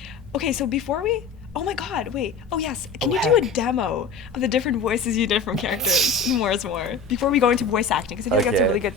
before we oh my god, wait. Oh yes. Can Oh, you do a heck. demo of the different voices you did from characters in More is More before we go into voice acting? Because I feel like that's a Okay. really good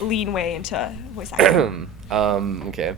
lean way into voice acting. Okay.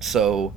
So,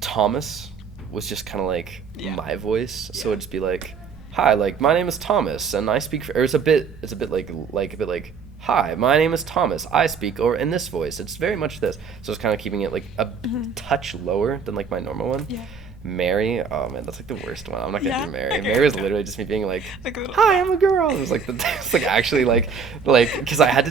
Thomas was just kind of like Yeah. my voice. So Yeah. it'd just be like, "Hi, like my name is Thomas, and I speak." Or it's a bit like, "Hi, my name is Thomas. I speak or in this voice." It's very much this. So it's kind of keeping it like a touch lower than like my normal one. Yeah. Mary, oh man, that's like the worst one. I'm not gonna Yeah? do Mary. Okay, Mary was okay. literally just me being like, Like a little- "Hi, I'm a girl." It was like it's like actually like because I had to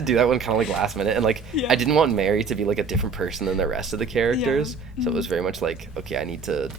do that one kind of like last minute, and like Yeah. I didn't want Mary to be like a different person than the rest of the characters, so it was Mhm. very much like, okay, I need to,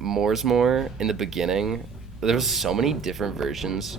More's More in the beginning. There was so many different versions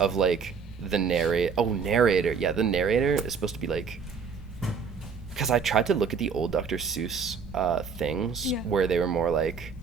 of like the narrator. Yeah, the narrator is supposed to be like. Because I tried to look at the old Dr. Seuss things Yeah. where they were more like,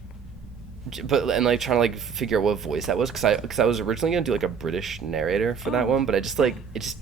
and like trying to like figure out what voice that was. Because I was originally gonna do like a British narrator for that Oh. one, but I just like it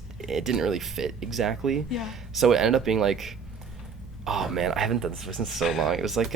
didn't really fit exactly. Yeah. So it ended up being like, oh man, I haven't done this voice in so long. It was like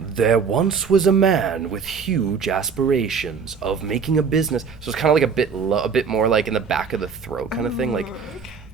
there once was a man with huge aspirations of making a business. So it's kind of like a bit more like in the back of the throat kind of thing, like.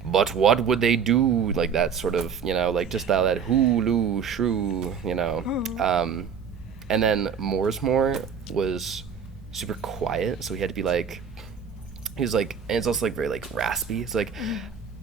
But what would they do? Like that sort of, like just that hoo-loo, shrew, And then Moore's More was super quiet, so he had to be like, he was like, and it's also like very like raspy. It's like,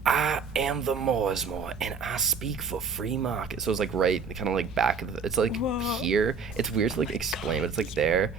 I am the Moore's More, and I speak for free market. So it's like right, kind of like back of the, it's like Whoa. here. It's weird to like explain, but it's like there.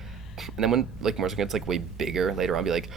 And then when like Moore's More gets like way bigger later on, be like,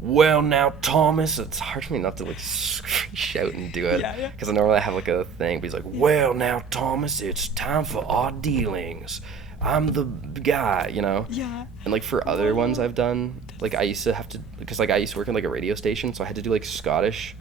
well now Thomas, it's hard for me not to like shout and do it Yeah, yeah. because I normally have like a thing, but he's like, well now Thomas, it's time for our dealings. I'm the guy, Yeah. And like for other ones I've done, like I used to have to, because like I used to work in like a radio station, so I had to do like Scottish,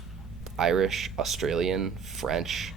Irish, Australian, French,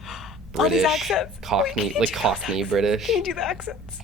All these British, accents. Cockney, Wait, can you like do those Cockney accents? British. Can you do the accents?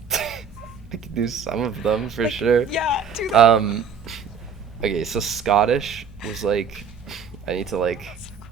I could do some of them for sure. Yeah, do that. Okay, so Scottish was like, I need to like,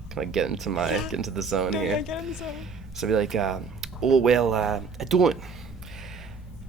kind of get into the zone No, here. yeah, get in the zone. So I'd be like, I don't.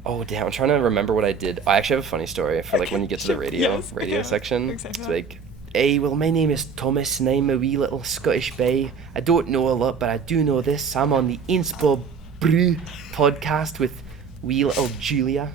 Oh damn, I'm trying to remember what I did. I actually have a funny story for like when you get to the Sure, radio yes, radio okay. section. Excited It's for that. like, hey, well my name is Thomas and I'm a wee little Scottish boy. I don't know a lot, but I do know this. I'm on the inspobrew podcast with wee little Julia.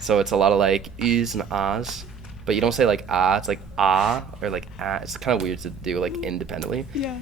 So it's a lot of like oohs and ahs. But you don't say like ah, it's like ah or like ah. It's kind of weird to do like independently. Yeah.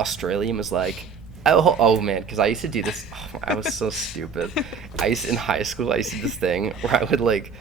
Australian was like, oh man, because I used to do this. Oh, I was so stupid. In high school, I used to do this thing where I would like,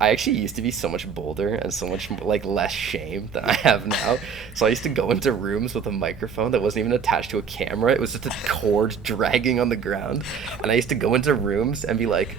I actually used to be so much bolder and so much like less shame than I have now. So I used to go into rooms with a microphone that wasn't even attached to a camera. It was just a cord dragging on the ground. And I used to go into rooms and be like,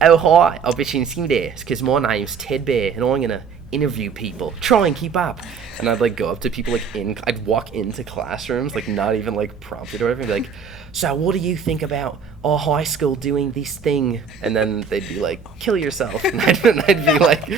oh hi, I'll be seeing this because my name's Ted Bear and I'm gonna interview people. Try and keep up. And I'd like go up to people like I'd walk into classrooms like not even like prompted or whatever and be like, so what do you think about our high school doing this thing? And then they'd be like, kill yourself. And I'd be like,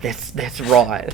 that's right.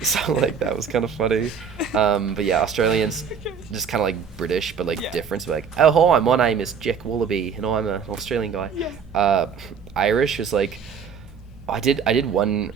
So like that was kind of funny. But yeah, Australians just kind of like British but like Yeah. different. So like, oh hi, my name is Jack Wallaby and I'm an Australian guy. Yeah. Irish is like, I did one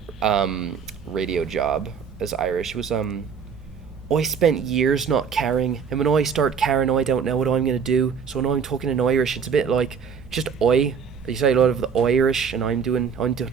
radio job as Irish. It was I spent years not caring, and when I start caring, I don't know what I'm gonna do. So when I'm talking in Irish, it's a bit like just oi. You say a lot of the Irish, and I'm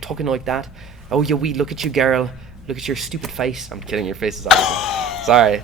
talking like that. Oh, you wee, look at you, girl. Look at your stupid face. I'm kidding. Your face is awesome. Sorry.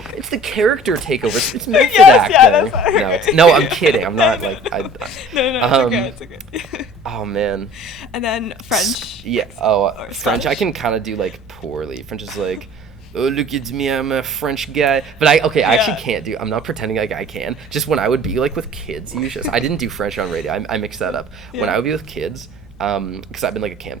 It's the character takeover. It's method Yes, yeah, acting. that's No, I'm kidding. I'm not like I. No, it's okay. It's okay. Oh man. And then French. Yeah. Or French I Spanish? can kind of do like poorly. French is like, oh, look at me, I'm a French guy. But I actually can't do, I'm not pretending like I can. Just when I would be like with kids usually, I didn't do French on radio, I mixed that up. Yeah. When I would be with kids, because I've been like a camp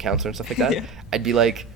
counselor and stuff like that, Yeah. I'd be like,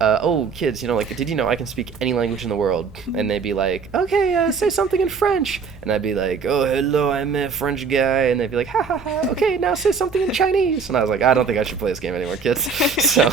oh, kids, like, did you know I can speak any language in the world? And they'd be like, okay, say something in French. And I'd be like, oh, hello, I'm a French guy. And they'd be like, ha, ha, ha, okay, now say something in Chinese. And I was like, I don't think I should play this game anymore, kids. So,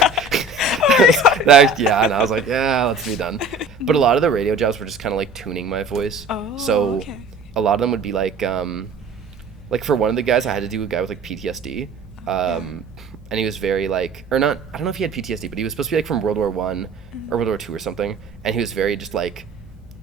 Oh my God. yeah, and I was like, yeah, let's be done. But a lot of the radio jobs were just kind of like tuning my voice. Oh, so okay. a lot of them would be like for one of the guys, I had to do a guy with like PTSD. And he was very like, or not, I don't know if he had PTSD, but he was supposed to be like from World War I or World War II or something. And he was very just like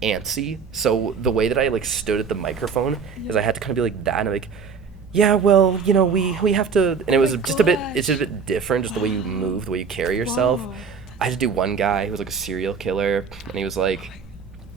antsy. So the way that I like stood at the microphone is I had to kind of be like that, and I'm like, yeah, well, we have to, and it was just a bit, it's just a bit different, just the way you move, the way you carry yourself. Whoa. I had to do one guy who was like a serial killer, and he was like,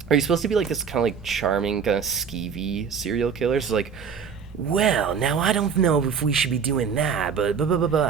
are you supposed to be like this kind of like charming, kind of skeevy serial killer? So like, well, now I don't know if we should be doing that, but blah, blah, blah, blah.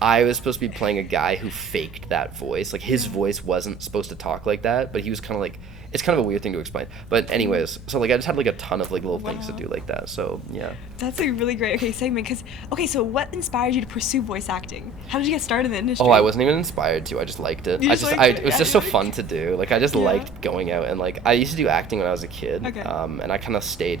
I was supposed to be playing a guy who faked that voice. Like, his voice wasn't supposed to talk like that, but he was kind of like, it's kind of a weird thing to explain. But anyways, so like I just had like a ton of like little things to do like that. So yeah. That's a really great segment. So what inspired you to pursue voice acting? How did you get started in the industry? Oh, I wasn't even inspired to. I just liked it. You just liked it? It was just so fun to do. Like, I just liked going out, and like I used to do acting when I was a kid. Okay. And I kind of stayed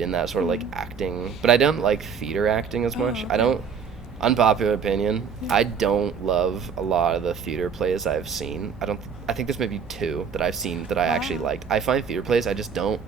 in that sort of like acting, but I don't like theater acting as much. okay. I don't. Unpopular opinion. I don't love a lot of the theater plays I've seen. I think there's maybe 2 that I've seen that I actually liked. I find theater plays, I just don't.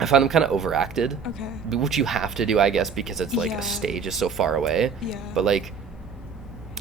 I find them kind of overacted. Okay. Which you have to do, I guess, because it's like Yeah. a stage is so far away. Yeah. But like,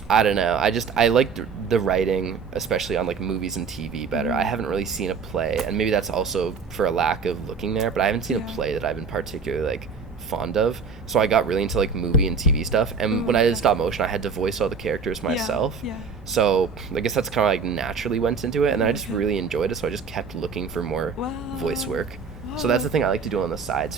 I don't know. I like the writing, especially on like movies and TV, better. I haven't really seen a play, and maybe that's also for a lack of looking there. But I haven't seen a play that I've been particularly like fond of. So I got really into like movie and TV stuff. And when I did stop motion, I had to voice all the characters myself. Yeah. So I guess that's kind of like naturally went into it, and then I just really enjoyed it. So I just kept looking for more voice work. So that's the thing I like to do on the side. It's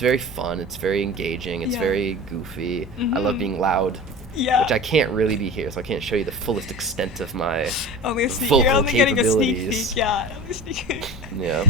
very fun. It's very engaging. It's very goofy. I love being loud. Yeah. Which I can't really be here, so I can't show you the fullest extent of my Only a sneak. vocal You're only getting a sneak capabilities. peek. Yeah. Only a sneak peek. Yeah.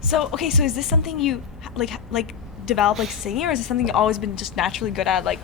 So is this something you like develop like singing, or is it something you've always been just naturally good at? Like,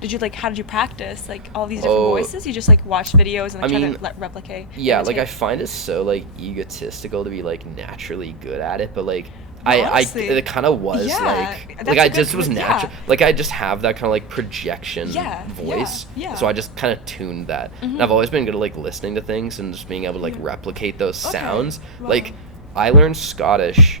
how did you practice like all these different voices? You just like watch videos and like try to replicate? Yeah, like I imitate? find it so like egotistical to be like naturally good at it, but like Honestly, it kind of was that's like a I good just was point, natural. Like I just have that kind of like projection voice. yeah. So I just kind of tuned that. And I've always been good at like listening to things and just being able to like replicate those sounds. Wow. Like I learned Scottish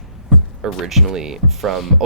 originally from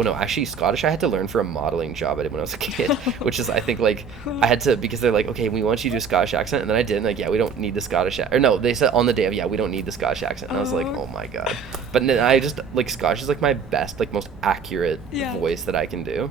Scottish I had to learn for a modeling job I did when I was a kid, which is I think like I had to, because they're like, okay, we want you to do a Scottish accent, and then I did, and like, yeah, we don't need the Scottish or no, they said on the day of, yeah, we don't need the Scottish accent, and I was like, oh my god. But then I just like, Scottish is like my best, like most accurate voice that I can do.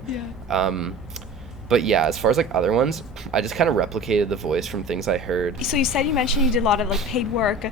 But yeah, as far as like other ones, I just kind of replicated the voice from things I heard. So you mentioned you did a lot of like paid work.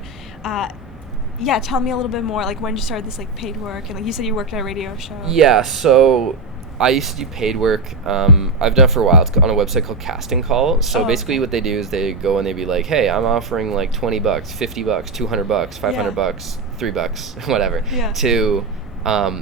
Yeah, tell me a little bit more, like when you started this like paid work, and like you said you worked at a radio show. Yeah, so I used to do paid work. I've done it for a while. It's on a website called Casting Call. So basically what they do is they go and they be like, hey, I'm offering like $20, $50, $200, $500, $3, whatever, to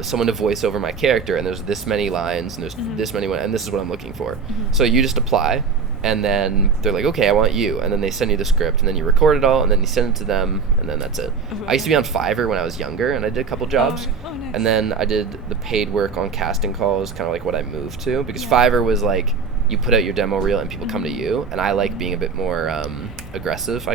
someone to voice over my character, and there's this many lines, and there's this many, and this is what I'm looking for. So you just apply, and then they're like, okay, I want you, and then they send you the script, and then you record it all, and then you send it to them, and then that's it. I used to be on Fiverr when I was younger, and I did a couple jobs, nice. and then I did the paid work on Casting Calls, kind of like what I moved to, because Fiverr was like, you put out your demo reel and people come to you, and I like being a bit more aggressive, I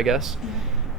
guess.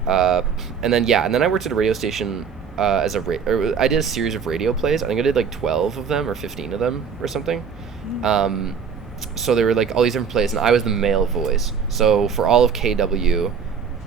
And then I worked at a radio station I did a series of radio plays. I think I did like 12 of them or 15 of them or something. So there were like all these different plays, and I was the male voice. So for all of KW,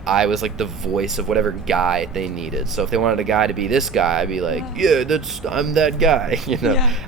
I was like the voice of whatever guy they needed. So if they wanted a guy to be this guy, I'd be like, I'm that guy.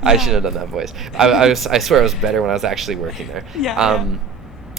I shouldn't have done that voice. I swear I was better when I was actually working there.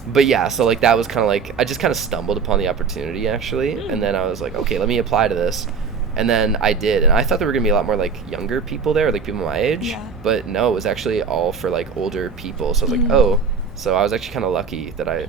But yeah, so like that was kind of like, I just kind of stumbled upon the opportunity actually, and then I was like, okay, let me apply to this. And then I did, and I thought there were gonna be a lot more like younger people there, like people my age. But no, it was actually all for like older people. So I was like, so I was actually kind of lucky that I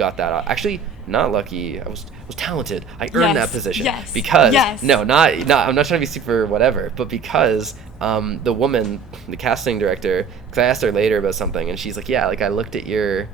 got that. Actually, not lucky. I was talented. I earned that position because no, not I'm not trying to be super whatever, but because the woman, the casting director, because I asked her later about something, and she's like, yeah, like I looked at your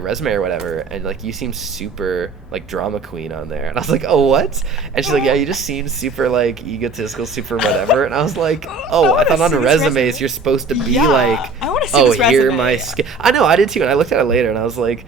resume or whatever, and like you seem super like drama queen on there, and I was like, oh, what? And she's like, yeah, you just seem super like egotistical, super whatever. And I was like, oh, I thought on resumes you're supposed to be like, I want to see oh, this here resume. my I know, I did too, and I looked at it later, and I was like,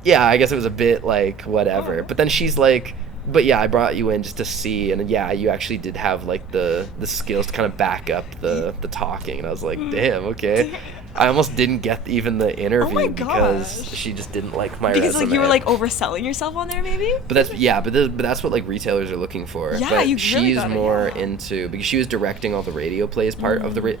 yeah, I guess it was a bit like whatever. But then she's like, but yeah, I brought you in just to see, and yeah, you actually did have like the skills to kind of back up the talking, and I was like, damn, okay. I almost didn't get even the interview because she just didn't like my resume. Because like you were like overselling yourself on there, maybe. But that's what like retailers are looking for. Yeah, but you really she's got it, more yeah. into, because she was directing all the radio plays part of the so it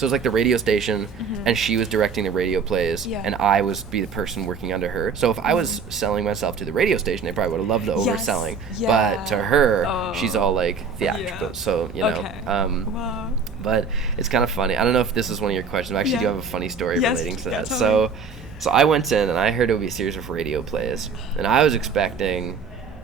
was like the radio station, and she was directing the radio plays, and I was be the person working under her. So if I was selling myself to the radio station, they probably would have loved the overselling. Yeah. But to her, she's all like theatrical. Yeah. So you know. Okay. Wow. But it's kind of funny. I don't know if this is one of your questions. I actually do have a funny story relating to that. Totally. So I went in and I heard it would be a series of radio plays, and I was expecting,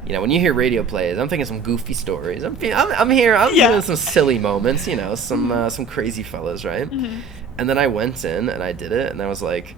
you know, when you hear radio plays, I'm thinking some goofy stories. I'm doing some silly moments, you know, some crazy fellas, right? And then I went in and I did it, and I was like,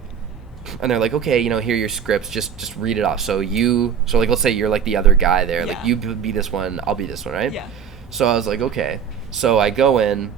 and they're like, okay, you know, here are your scripts, just read it off. So like let's say you're like the other guy there, like you be this one, I'll be this one, right? Yeah. So I was like, okay. So I go in.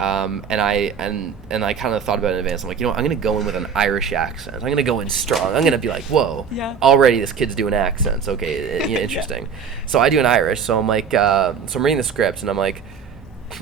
And I kind of thought about it in advance. I'm like, you know what? I'm gonna go in with an Irish accent. I'm gonna go in strong. I'm gonna be like, whoa, already this kid's doing accents. Okay, interesting. So I do an Irish. So I'm like, so I'm reading the script, and I'm like,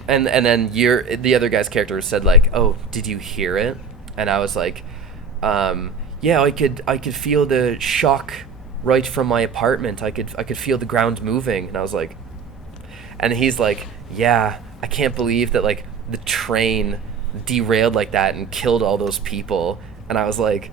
and then the other guy's character said like, oh, did you hear it? And I was like, yeah, I could feel the shock right from my apartment. I could feel the ground moving. And I was like, and he's like, yeah, I can't believe that like the train derailed like that and killed all those people. And I was like,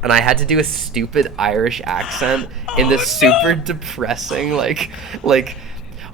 and I had to do a stupid Irish accent in this super depressing like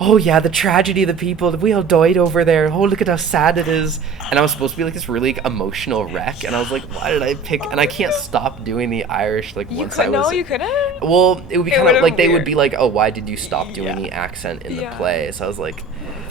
oh yeah, the tragedy of the people, we all died over there, oh look at how sad it is. And I was supposed to be like this really emotional wreck, and I was like, why did I pick, and I can't stop doing the Irish like once I was. No, you couldn't? Well, it would be kind of like they would be like, oh, why did you stop doing the accent in the play? So I was like,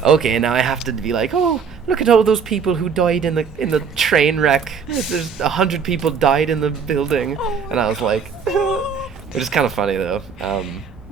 okay, now I have to be like, oh, look at all those people who died in the train wreck. There's 100 people died in the building. And I was like, which is kind of funny though.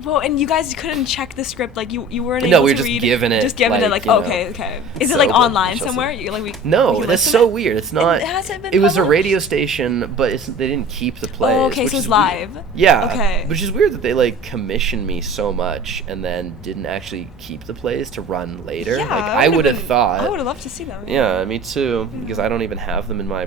Well, and you guys couldn't check the script, like you weren't able to read. No, we were just given it. Just given it, like, okay. Is it like online somewhere? No, that's so weird. It's not. It hasn't been. It was a radio station, but they didn't keep the plays. Oh, okay, so it's live. Weird. Yeah. Okay. Which is weird that they like commissioned me so much and then didn't actually keep the plays to run later. Yeah, like I would have thought. I would have loved to see them. Yeah, me too. Because I don't even have them in my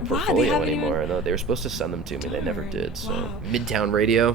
portfolio anymore. Though they were supposed to send them to me, they never did. So Midtown Radio,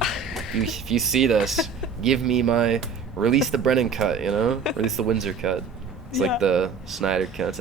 if you see this, give me my. Release the Brennan cut, you know? Release the Windsor cut. It's like the Snyder cut.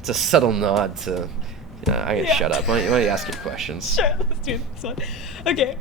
It's a subtle nod to... You know, I'm going to shut up. Why don't you ask your questions? Sure, let's do this one. Okay.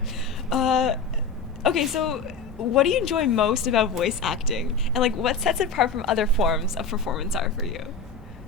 Okay, so what do you enjoy most about voice acting? And, like, what sets it apart from other forms of performance are for you?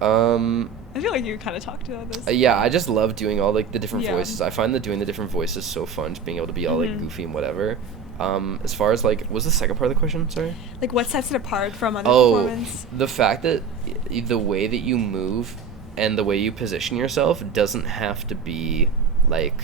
I feel like you kind of talked about this. Yeah, I just love doing all, like, the different voices. I find that doing the different voices so fun, just being able to be all, like, goofy and whatever. As far as like, what was the second part of the question? Sorry. Like, what sets it apart from other performance? The fact that the way that you move and the way you position yourself doesn't have to be like,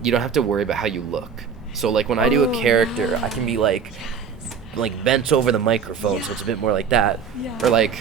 you don't have to worry about how you look. So like when I do a character, I can be like bent over the microphone, so it's a bit more like that, or like.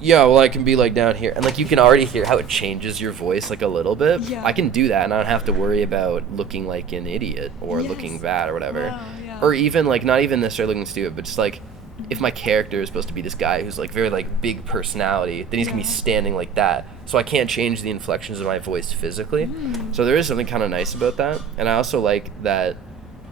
Yeah, well, I can be, like, down here. And, like, you can already hear how it changes your voice, like, a little bit. Yeah. I can do that, and I don't have to worry about looking like an idiot or looking bad or whatever. Wow, yeah. Or even, like, not even necessarily looking stupid, but just, like, if my character is supposed to be this guy who's, like, very, like, big personality, then he's going to be standing like that. So I can't change the inflections of my voice physically. So there is something kind of nice about that. And I also like that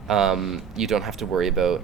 you don't have to worry about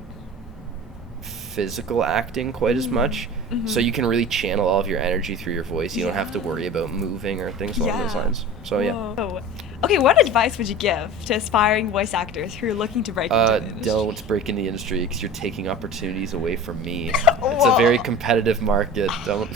physical acting quite as much. So you can really channel all of your energy through your voice. You don't have to worry about moving or things along those lines. So yeah. Okay, what advice would you give to aspiring voice actors who are looking to break into the industry? Don't break into the industry because you're taking opportunities away from me. It's a very competitive market. Don't,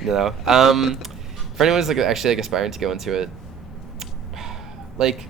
you know. For anyone who's like actually like aspiring to go into it, like,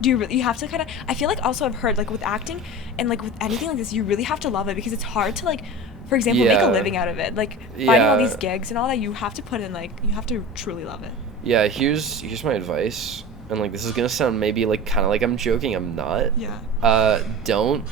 Do you have to kind of, I feel like also I've heard like with acting and like with anything like this, you really have to love it because it's hard to like, for example, make a Yeah. living out of it. Like finding all these Yeah. gigs and all that, you have to put in like, you have to truly love it. Yeah, here's my advice, and like this is gonna sound maybe like kind of like I'm joking. I'm not. Yeah. Don't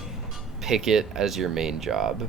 pick it as your main job.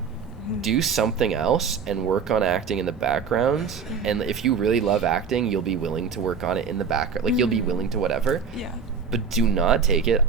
Do something else and work on acting in the background. And if you really love acting, you'll be willing to work on it in the background. Like you'll be willing to whatever. Yeah. But do not take it.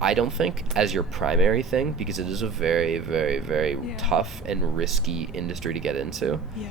I don't think as your primary thing, because it is a very, very, very Yeah. tough and risky industry to get into. Yeah.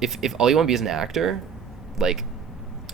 If all you want to be is an actor, like,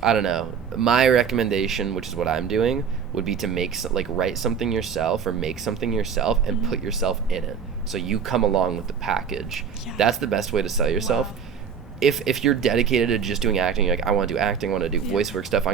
I don't know. My recommendation, which is what I'm doing, would be to write something yourself or make something yourself and put yourself in it. So you come along with the package. Yeah. That's the best way to sell yourself. Wow. If you're dedicated to just doing acting, you're like, I want to do acting, I want to do voice work stuff,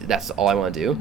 that's all I want to do.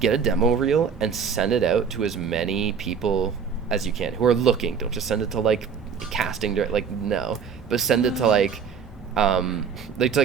Get a demo reel and send it out to as many people as you can who are looking. Don't just send it to like casting, no, but send it to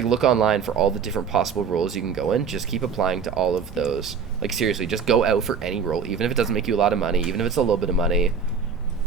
look online for all the different possible roles you can go in. Just keep applying to all of those. Like seriously, just go out for any role, even if it doesn't make you a lot of money, even if it's a little bit of money.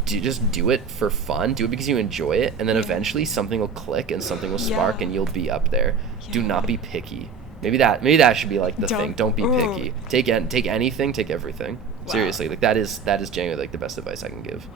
Just do it for fun. Do it because you enjoy it, and then eventually something will click and something will spark, and you'll be up there. Do not be picky. Maybe that should be like the thing. Don't be picky. Take anything. Take everything. Wow. Seriously, like that is genuinely like the best advice I can give.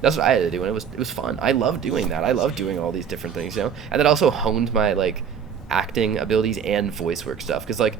That's what I had to do, and it was fun. I love doing that. I love doing all these different things, you know. And that also honed my like acting abilities and voice work stuff, because like,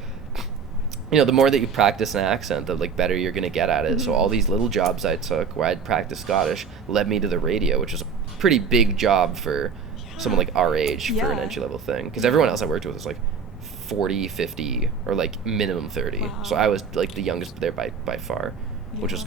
you know, the more that you practice an accent, the like better you're gonna get at it. So all these little jobs I took where I'd practice Scottish led me to the radio, which was a pretty big job for someone like our age for an entry level thing. Because everyone else I worked with was like 40, 50, or like minimum 30. Wow. So I was like the youngest there by far, which was,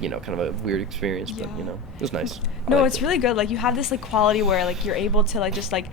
you know, kind of a weird experience, but you know, it was nice. No, it's really good. Like you have this like quality where like you're able to like just like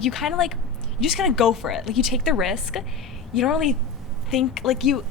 you kind of like you just kind of go for it. Like you take the risk. You don't really think like you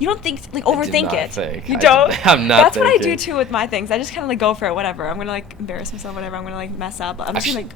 don't think like overthink it. You don't. I'm not. That's what I do too with my things. I just kind of like go for it. Whatever. I'm gonna like embarrass myself. Whatever. I'm gonna like mess up. I'm just gonna like.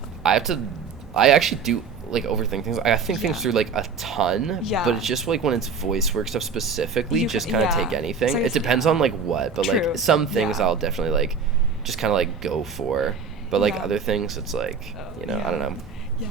I actually do like overthink things. I think things through like a ton. Yeah. But it's just like when it's voice work stuff specifically, You just can- kind of yeah. take anything. It's It depends on like what, but True. like some things Yeah. I'll definitely like just kind of like go for. But like Yeah. other things, it's like you know, I don't know. Yeah.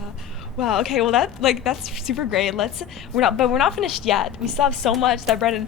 Wow. Okay. Well, that's super great. We're not finished yet. We still have so much that Brennan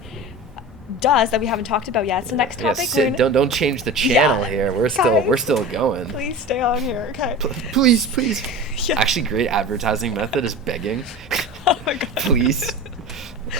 does that we haven't talked about yet. So next topic. Don't change the channel Yeah. here. We're Guys, still going. Please stay on here. Okay. Please. Yeah. Actually, great advertising method is begging. Oh my god. Please.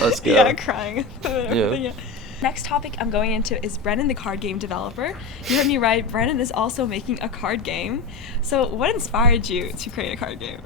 Let's go. Yeah, crying. Yeah. Next topic I'm going into is Brennan, the card game developer. You heard me right. Brennan is also making a card game. So, what inspired you to create a card game?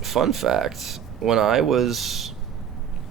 Fun fact: when I was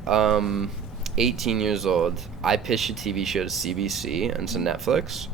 18 years old, I pitched a TV show to CBC and to Netflix.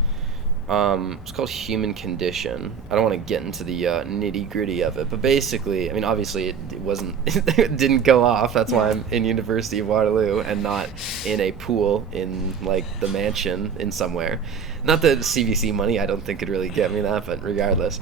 It's called Human Condition. I don't want to get into the nitty-gritty of it, but basically, I mean, obviously it wasn't, it didn't go off. That's why I'm in University of Waterloo and not in a pool in, like, the mansion in somewhere. Not that CBC money, I don't think could really get me that, but regardless.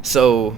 So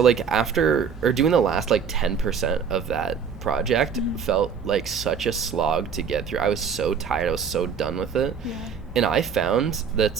like after, or doing the last, like, 10% of that project felt like such a slog to get through. I was so tired. I was so done with it. Yeah. And I found that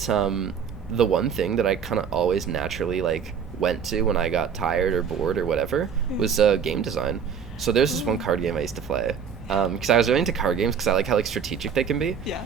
the one thing that I kind of always naturally like went to when I got tired or bored or whatever was game design. So there's this one card game I used to play because I was really into card games because I like how like strategic they can be. Yeah.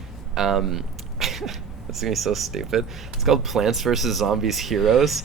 It's gonna be so stupid. It's called Plants vs. Zombies Heroes.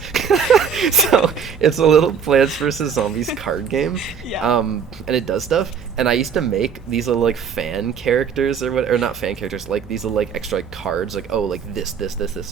So it's a little Plants vs. Zombies card game. Yeah. And it does stuff. And I used to make these little like fan characters or not fan characters, like these little like extra like cards, like like this,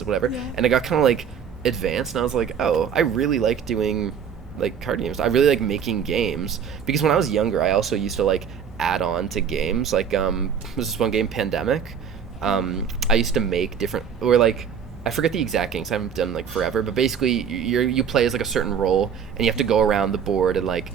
whatever. Yeah. And I got kind of like advanced, and I was like, oh, I really like doing like card games. I really like making games because when I was younger, I also used to like add on to games. Like was this one game, Pandemic. I used to make different, or like, I forget the exact games, I haven't done like forever, but basically you play as like a certain role and you have to go around the board and like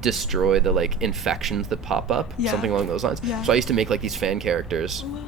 destroy the like infections that pop up, something along those lines. Yeah. So I used to make like these fan characters. Wow.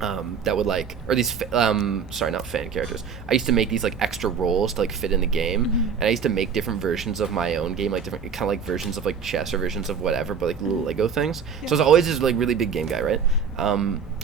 that would like, or these sorry, not fan characters. I used to make these like extra roles to like fit in the game, and I used to make different versions of my own game, like different kind of like versions of like chess or versions of whatever, but like little Lego things. So I was always this like really big game guy, right?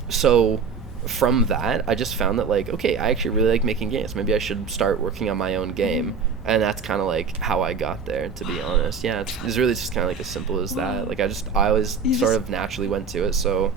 So from that, I just found that like, okay, I actually really like making games. Maybe I should start working on my own game. And that's kind of like how I got there, to be honest. Yeah, it's really just kind of like as simple as that. Like I always sort of naturally went to it, so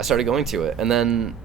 I started going to it, and then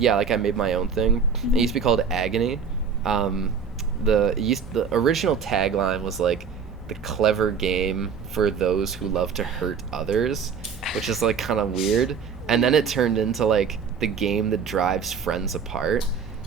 yeah, like I made my own thing. It used to be called Agony. The original tagline was like the clever game for those who love to hurt others, which is like kind of weird. And then it turned into like the game that drives friends apart,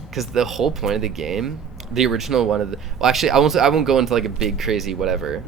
because the whole point of the game, the original one of the, well, actually I won't go into like a big crazy whatever.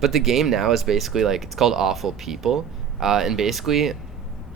But the game now is basically like, it's called Awful People, and basically,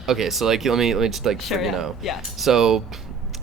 okay, so like let me just like Sure, you yeah. know. Yeah. So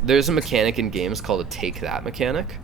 there's a mechanic in games called a take that mechanic.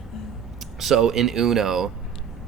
So in Uno,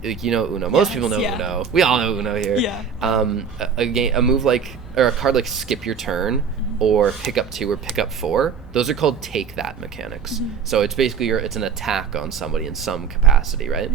like, you know Uno. Most people know yeah. Uno. We all know Uno here. Yeah. A move like, or a card like skip your turn, or pick up 2 or pick up 4. Those are called take that mechanics. So it's basically it's an attack on somebody in some capacity, right?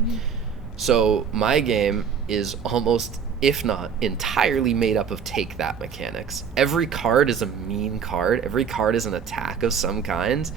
So my game is almost, if not entirely, made up of take that mechanics. Every card is a mean card. Every card is an attack of some kind,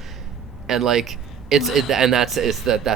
and like that's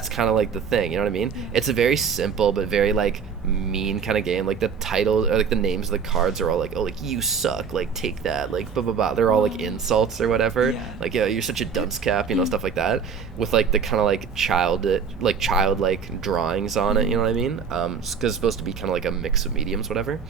kind of like the thing, you know what I mean? It's a very simple but very like mean kind of game. Like the titles or like the names of the cards are all like, oh, like you suck, like take that, like blah blah blah. They're all like insults or whatever. Like, yeah, you're such a dunce cap, you know, stuff like that, with like the kind of like childlike drawings on it, you know what I mean? Because it's supposed to be kind of like a mix of mediums, whatever.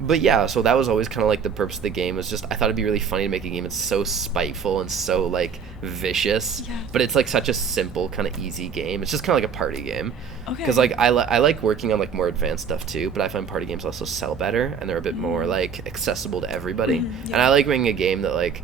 But yeah, so that was always kind of like the purpose of the game. Was just, I thought it'd be really funny to make a game that's so spiteful and so like vicious, but it's like such a simple kind of easy game. It's just kind of like a party game. Because like I like working on like more advanced stuff too, but I find party games also sell better, and they're a bit more like accessible to everybody. And I like making a game that like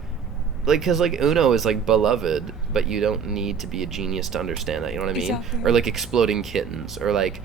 because like Uno is like beloved, but you don't need to be a genius to understand that, you know what I mean? Exactly. Or like Exploding Kittens, or like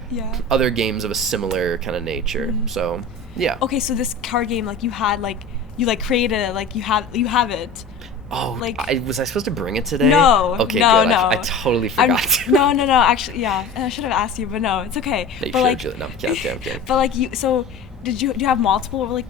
other games of a similar kind of nature. So yeah. Okay, so this card game, like you had like you like created it, like you have it. Oh, like, was I supposed to bring it today? No. Okay, no, good. No. I totally forgot to. No. Actually, yeah. And I should have asked you, but no, it's okay. No, you but like, should, no, I'm kidding. But like you, so do you have multiple like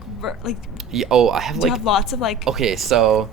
Yeah, oh, I have do like. you have lots of like. Okay, so.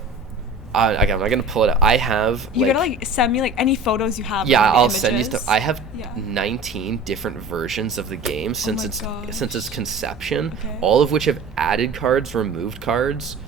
I'm not gonna pull it up. I have. You gotta like send me like any photos you have. Yeah, of, like, I'll images. send you stuff. I have 19 different versions of the game since its conception, all of which have added cards, removed cards,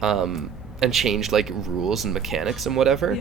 and changed like rules and mechanics and whatever.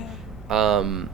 And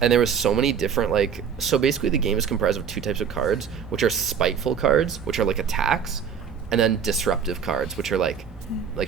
there was so many different like, so basically the game is comprised of 2 types of cards, which are spiteful cards, which are like attacks, and then disruptive cards, which are like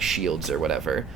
shields or whatever.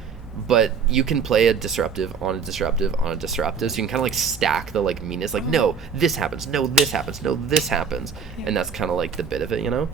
But you can play a disruptive on a disruptive on a disruptive, so you can kind of like stack the like meanness, like no, this happens, no, this happens, no, this happens, and that's kind of like the bit of it, you know.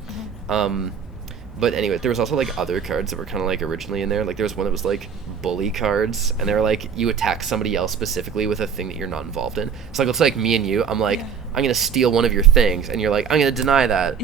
But anyway, there was also like other cards that were kind of like originally in there. Like there was one that was like bully cards, and they were like, you attack somebody else specifically with a thing that you're not involved in. So like, it's like me and you. I'm like, I'm gonna steal one of your things, and you're like, I'm gonna deny that.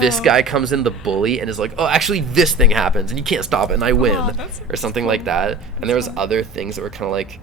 This guy comes in, the bully, and is like, oh, actually this thing happens, and you can't stop it, and I win, or something like that. And there was other things that were kind of like,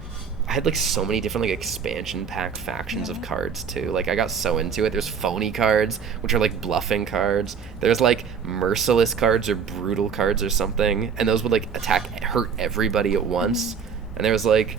I had like so many different like expansion pack factions of cards too. Like I got so into it. There's phony cards, which are like bluffing cards. There's like merciless cards or brutal cards or something, and those would like hurt everybody at once. And there was like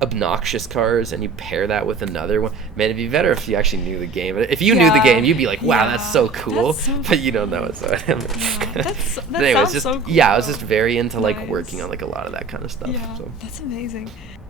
obnoxious cards, and you pair that with another one. Man, it'd be better if you actually knew the game. If you knew the game, you'd be like, wow, that's so cool. But you don't know it, so that sounds so cool. Yeah, I was just very into like working on like a lot of that kind of stuff. Yeah, so. That's amazing.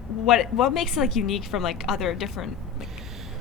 What makes it like unique from like other different like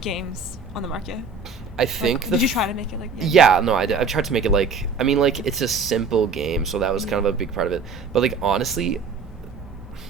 games on the market? I think did you try to make it like no, I tried to make it like, I mean, like it's a simple game, so that was kind of a big part of it. But like honestly,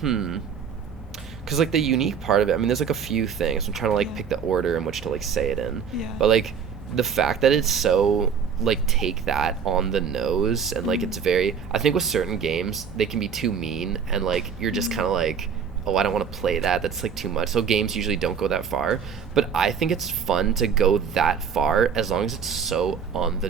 because like the unique part of it, I mean, there's like a few things. I'm trying to like pick the order in which to like say it in. But like the fact that it's so like take that on the nose, and like it's very, I think with certain games they can be too mean, and like you're just kind of like, oh, I don't want to play that. That's like too much. So games usually don't go that far. But I think it's fun to go that far as long as it's so on the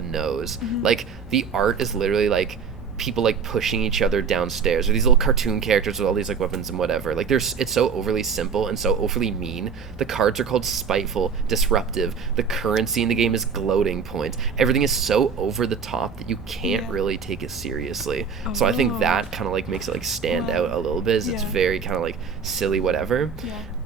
nose. Like the art is literally like people like pushing each other downstairs, or these little cartoon characters with all these like weapons and whatever. Like it's so overly simple and so overly mean. The cards are called spiteful, disruptive. The currency in the game is gloating points. Everything is so over the top that you can't really take it seriously. So I think that kind of like makes it like stand out a little bit. It's very kind of like silly, whatever.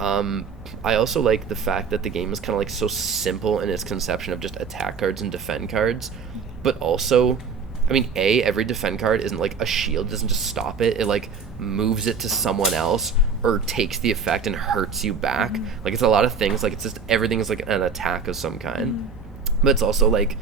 I also like the fact that the game is kind of like so simple in its conception of just attack cards and defend cards, but also, I mean, every defend card isn't like a shield, it doesn't just stop it, it like moves it to someone else or takes the effect and hurts you back. Like it's a lot of things, like it's just everything is like an attack of some kind. But it's also like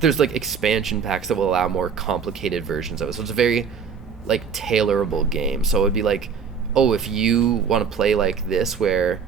there's like expansion packs that will allow more complicated versions of it. So it's a very like tailorable game. So it would be like, oh, if you want to play like this where,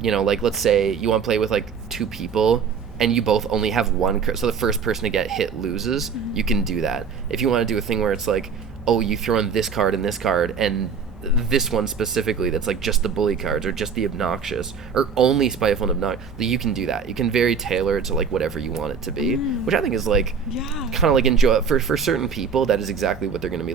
you know, like let's say you want to play with like 2 people and you both only have 1 card, so the first person to get hit loses, you can do that. If you want to do a thing where it's like, oh, you throw in this card and this one specifically that's like just the bully cards or just the obnoxious or only spiteful and obnoxious, you can do that. You can very tailor it to like whatever you want it to be, which I think is like kind of like enjoy for certain people. That is exactly what they're going to be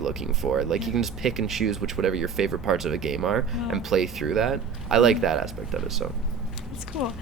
looking for. Like you can just pick and choose whatever your favorite parts of a game are and play through that. I like that aspect of it. So that's cool.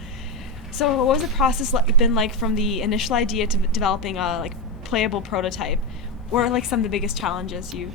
So what was the process been like from the initial idea to developing a like playable prototype? What are like some of the biggest challenges you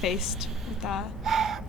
faced with that?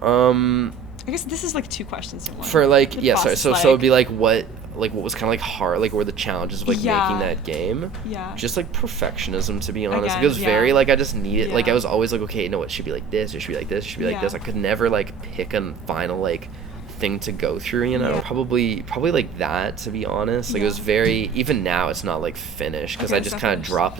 I guess this is like 2 questions in one. For like so it'd be like what was kind of like hard, like what were the challenges of like making that game? Just like perfectionism, to be honest. Again, it was very like I just needed like I was always like, okay, no, it should be like this, it should be like this, it should be like this. I could never like pick a final like thing to go through, you know. Probably like that, to be honest. Like it was very, even now it's not like finished because I just kind of dropped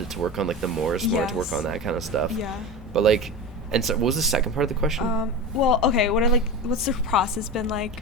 it to work on like the Morris more, to work on that kind of stuff. But like, and so what was the second part of the question? Well, okay, what's the process been like?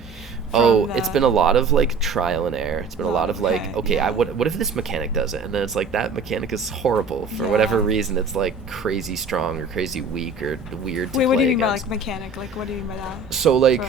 It's been a lot of like trial and error. It's been a lot of like, what if this mechanic does it? And then it's like that mechanic is horrible for whatever reason. It's like crazy strong or crazy weak or weird to play what do you mean against. by like mechanic? Like what do you mean by that? So like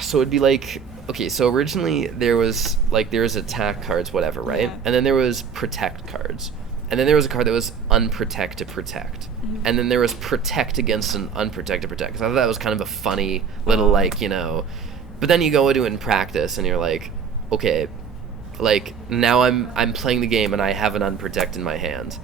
so it'd be like, okay, so originally there was attack cards, whatever, right? And then there was protect cards. And then there was a card that was unprotect to protect. And then there was protect against an unprotected protect. So I thought that was kind of a funny little like, you know. But then you go into it in practice and you're like, okay, like now I'm playing the game and I have an unprotect in my hand.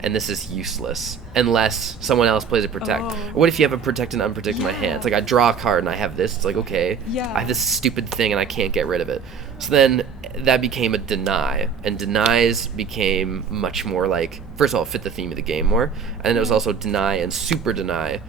And this is useless unless someone else plays a protect. Or what if you have a protect and unprotect in my hand? It's like I draw a card and I have this. It's like, okay, I have this stupid thing and I can't get rid of it. So then that became a deny, and denies became much more like, first of all, it fit the theme of the game more, and then it was also deny and super deny.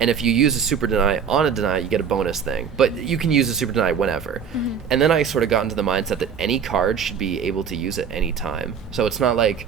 And if you use a super deny on a deny, you get a bonus thing. But you can use a super deny whenever. And then I sort of got into the mindset that any card should be able to use at any time. So it's not like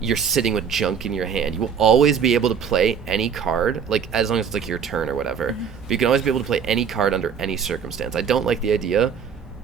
you're sitting with junk in your hand. You will always be able to play any card, like as long as it's like your turn or whatever. But you can always be able to play any card under any circumstance. I don't like the idea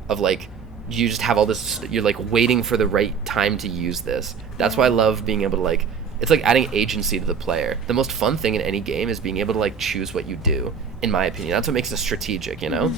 of like, you just have all this, you're like waiting for the right time to use this. That's why I love being able to like, it's like adding agency to the player. The most fun thing in any game is being able to like choose what you do, in my opinion. That's what makes it strategic, you know?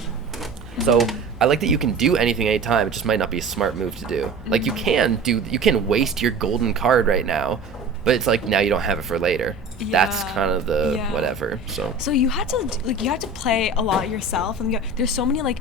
So I like that you can do anything anytime. It just might not be a smart move to do. Like you can waste your golden card right now, but it's like now you don't have it for later. That's kind of the whatever. So you had to play a lot yourself, and there's so many like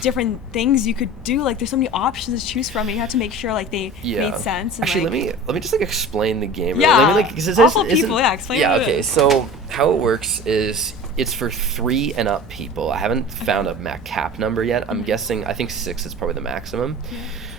different things you could do. Like there's so many options to choose from, and you have to make sure like they made sense. And, actually, like, let me just like explain the game. Yeah, let me, like, cause awful people. Yeah, explain. Yeah, okay. So how it works is it's for 3 and up people. I haven't found a cap number yet. I'm guessing. I think 6 is probably the maximum.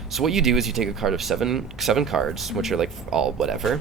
So what you do is you take a card of seven cards, which are like all whatever,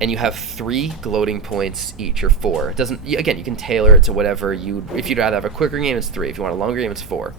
and you have 3 gloating points each, or 4. It doesn't. Again, you can tailor it to whatever you. If you'd rather have a quicker game, it's 3. If you want a longer game, it's 4.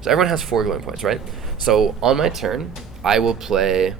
So everyone has 4 gloating points, right? So on my turn, I will play.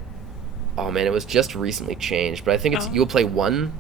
Oh man, it was just recently changed, but I think it's you'll play 1.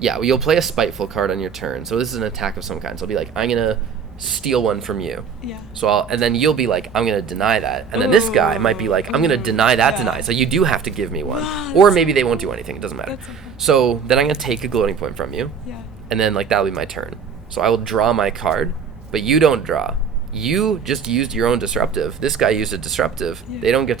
Yeah, you'll play a spiteful card on your turn. So this is an attack of some kind. So I'll be like, I'm gonna steal 1 from you. Yeah. So and then you'll be like, I'm gonna deny that, and then this guy might be like, I'm gonna deny that deny. So you do have to give me 1, or maybe they won't do anything. It doesn't matter. So then I'm gonna take a gloating point from you. Yeah. And then like that'll be my turn. So I will draw my card, but you don't draw. You just used your own disruptive. This guy used a disruptive. Yeah. They don't get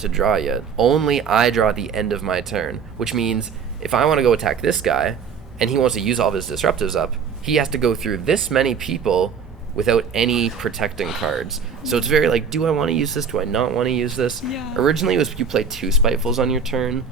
to draw yet. Only I draw at the end of my turn, which means if I want to go attack this guy, and he wants to use all of his disruptives up, he has to go through this many people without any protecting cards. So it's very like, do I want to use this? Do I not want to use this? Yeah. Originally, it was you play 2 Spitefuls on your turn,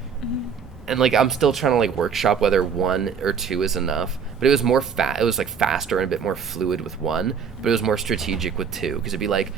and like I'm still trying to like workshop whether 1 or 2 is enough. But it was more it was like faster and a bit more fluid with 1, but it was more strategic with 2, because it'd be like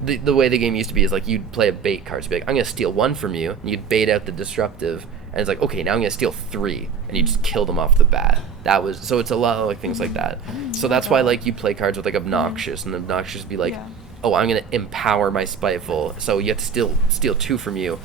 the way the game used to be is like you'd play a bait card. So you'd be like, I'm gonna steal 1 from you, and you'd bait out the disruptive. And it's like, okay, now I'm gonna steal 3, and you just kill them off the bat. So it's a lot of like things like that. So that's why like you play cards with like obnoxious, and obnoxious be like, oh, I'm gonna empower my Spiteful. So you have to steal 2 from you,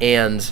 and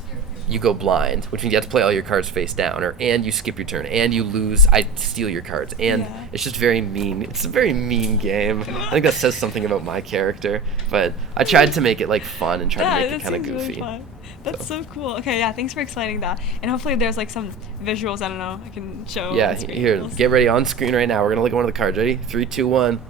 you go blind, which means you have to play all your cards face down, and you skip your turn, and you lose. I steal your cards, and it's just very mean. It's a very mean game. I think that says something about my character. But I tried to make it like fun and try to make it kind of goofy. Really fun. That's so cool. Okay, yeah, thanks for explaining that. And hopefully there's like some visuals, I don't know, I can show. Yeah, here, get ready on screen right now. We're gonna look at one of the cards. Ready? 3, 2, 1.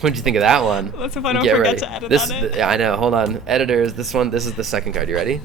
What'd you think of that one? Let's hope I don't forget to edit on it. Yeah, I know. Hold on. Editors, this is the second card. You ready?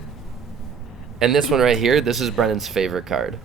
And this one right here, this is Brennan's favorite card.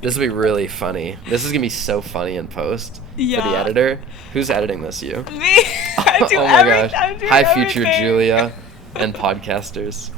This will be really funny. This is gonna be so funny in post for the editor. Who's editing this? You? Me. I do oh my everything. gosh. Hi, future Julia and podcasters.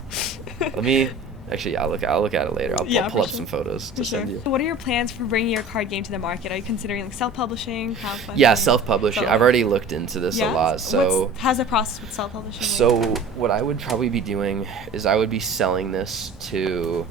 Let me. Actually, I'll look at it later. I'll pull up some photos to send you. What are your plans for bringing your card game to the market? Are you considering like self-publishing, crowdfunding? Yeah, self-publishing. I've already looked into this a lot. So how's the process with self-publishing? So what I would probably be doing is I would be selling this to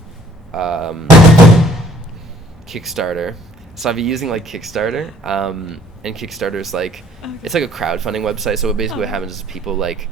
Kickstarter. So I'd be using like Kickstarter. And Kickstarter's like it's like a crowdfunding website. So basically what happens is people like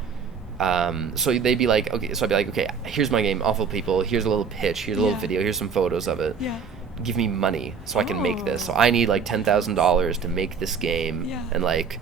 so they'd be like, okay, so I'd be like, okay, here's my game, awful people, here's a little pitch, here's a little video, here's some photos of it. Yeah. Give me money so I can make this. So I need like $10,000 to make this game and like,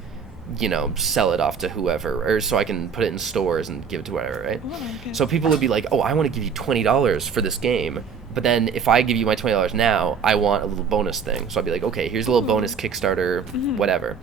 sell it off to whoever, or so I can put it in stores and give it to whatever, right? So people would be like, oh, I want to give you $20 for this game. But then if I give you my $20 now, I want a little bonus thing. So I'd be like, okay, here's a little bonus Kickstarter, whatever.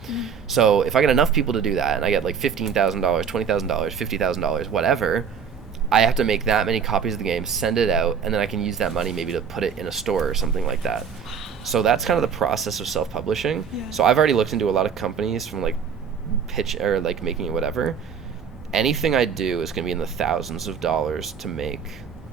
So if I get enough people to do that, and I get like $15,000, $20,000, $50,000, whatever, I have to make that many copies of the game, send it out, and then I can use that money maybe to put it in a store or something like that. So that's kind of the process of self-publishing. So I've already looked into a lot of companies from like pitch or like making it whatever. Anything I do is going to be in the thousands of dollars to make.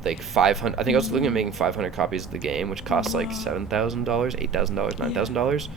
Like 500. I think I was looking at making 500 copies of the game, which costs like $7,000, $8,000, $9,000.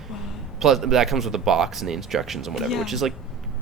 Plus that comes with the box and the instructions and whatever, which is like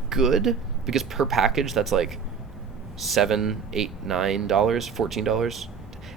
good because per package that's like $7, $8, $9, $14.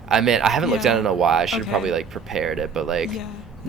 I mean, I haven't looked at it in a while. I should have probably like prepared it, but like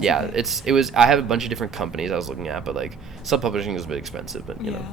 it was. I have a bunch of different companies I was looking at, but like self-publishing is a bit expensive, but you know.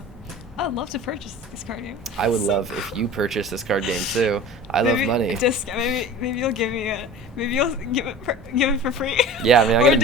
I'd love to purchase this card game. I would love if you purchase this card game too. I love money. Maybe you'll give me maybe you'll give it for free. Yeah, I mean, I'm gonna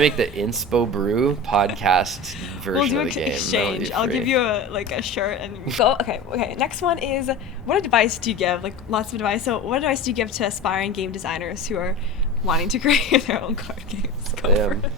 make the Inspobrew podcast version of the game. Exchange. I'll give you a shirt and go. Okay. Next one is, what advice do you give? Like lots of advice. So what advice do you give to aspiring game designers who are wanting to create their own card games? Go for it.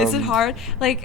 Is it hard? Like,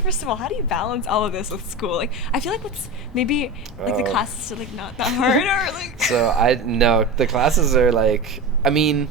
first of all, how do you balance all of this with school? Like, I feel like the classes are like not that hard, or like. So the classes are like, I mean,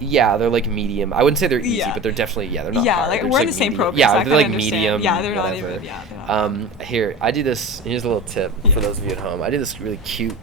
yeah, they're like medium. I wouldn't say they're easy, but they're definitely they're not hard. Yeah, like we're in the same program. Yeah, so they're like medium. Yeah, they're whatever. not even. Yeah, they're not. Here, I do this. Here's a little tip for those of you at home. I do this really cute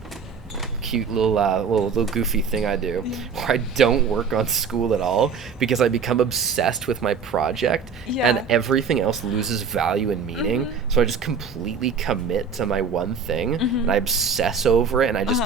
little goofy thing I do where I don't work on school at all because I become obsessed with my project and everything else loses value and meaning. So I just completely commit to my one thing and I obsess over it, and I just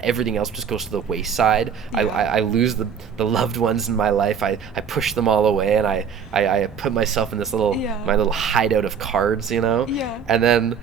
everything else just goes to the wayside. I lose the loved ones in my life. I push them all away, and I put myself in this my little hideout of cards, and then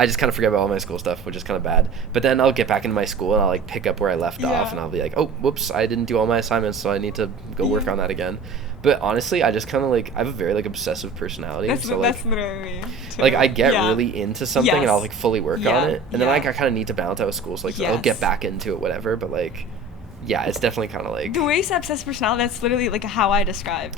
I just kind of forget about all my school stuff, which is kind of bad. But then I'll get back into my school and I'll like pick up where I left off, and I'll be like, oh, whoops, I didn't do all my assignments, so I need to go work on that again. But honestly, I just kind of I have a very obsessive personality. That's literally me. Like I get really into something and I'll fully work on it, and then I kind of need to balance out with school, so I'll get back into it, whatever. But it's definitely kind of the way you say obsessive personality. That's literally how I describe.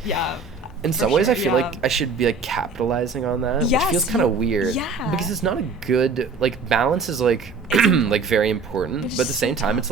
Yeah. In some ways, I feel like I should be capitalizing on that, which feels kind of weird. Yeah. Because it's not a good balance is very important, but at the same time, it's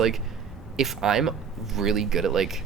if I'm really good at like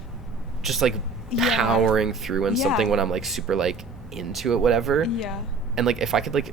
just like Yeah. powering through in Yeah. something when I'm like super like into it, whatever. Yeah. And like if I could like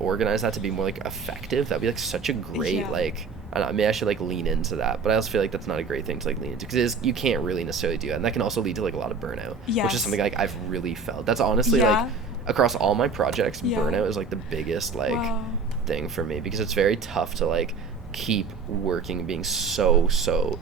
organize that to be more like effective, that'd be like such a great Yeah. like, I don't know, maybe I should like lean into that, but I also feel like that's not a great thing to like lean into, because you can't really necessarily do that, and that can also lead to like a lot of burnout, which Yes. is something like I've really felt. That's honestly Yeah. like across all my projects, Yeah. burnout is like the biggest like Wow. thing for me, because it's very tough to like keep working, being so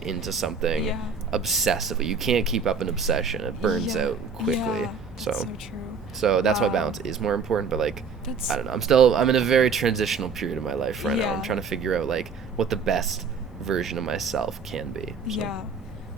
into something Yeah. obsessively. You can't keep up an obsession. It burns Yeah. out quickly. Yeah. So That's so true. so that's why Wow. balance is more important, but like That's I don't know. I'm in a very transitional period of my life right now. Yeah. I'm trying to figure out like what the best version of myself can be. So, Yeah.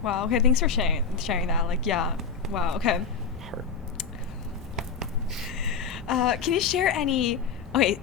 Wow. Okay. Thanks for sharing that. Like, yeah. Wow. Okay. Heart. Can you share any? Okay.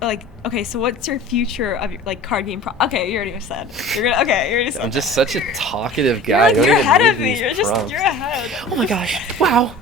Like, okay, so what's your future of your like card game okay, you already said. You already said. I'm just such a talkative You're guy. like, I don't you're even ahead need of me. these You're prompts. ahead. Oh my gosh! Wow.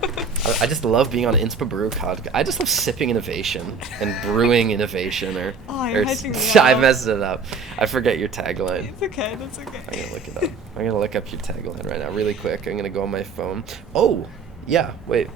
I just love being on inspobrew podcast. I just love sipping innovation and brewing innovation, or Oh, you're or hyping me I up. messed it up. I forget your tagline. It's okay. That's okay. I'm gonna look it up. I'm gonna look up your tagline right now, really quick. I'm gonna go on my phone. Oh, yeah. Wait.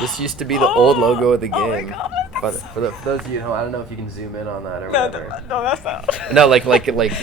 This used to be the old logo of the game. Oh my god. But for those of you who, I don't know if you can zoom in on that or whatever. No, that's not. No, like you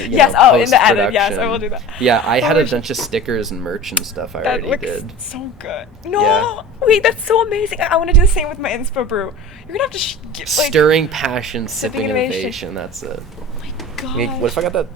Yes, know, in the edit, yes, post-production. I will do that. Yeah, I had Oh, a bunch of stickers and merch and stuff I That already looks did. so good. No, Yeah. wait, that's so amazing. I want to do the same with my inspo brew. You're gonna have to like. Stirring passion, sipping sipping innovation. innovation. That's it. Oh my god. Wait, what if I got that?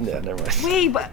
Yeah, never mind. Wait, but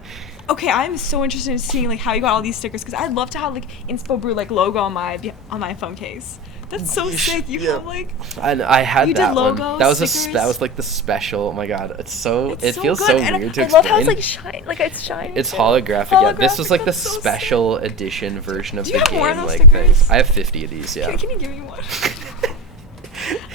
okay, I'm so interested in seeing like how you got all these stickers, because I'd love to have like inspo brew like logo on my phone case. That's so sick. You Yeah. have like. I had You did that one. logos, That was stickers? that was like the special. Oh my god, it It's feels good. so And weird to I explain. love how it's like shine, like it's shining. It's too. holographic. Yeah, this was like the That's so sick. special edition version of Do the you have game. more of those Like stickers? things. I have 50 of these. Yeah. Can you give me one?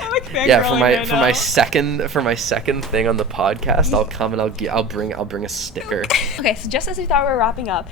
I'm like Yeah, for fangirling my right for my second thing on the podcast, I'll come and I'll bring a sticker. Okay, so just as we thought we were wrapping up,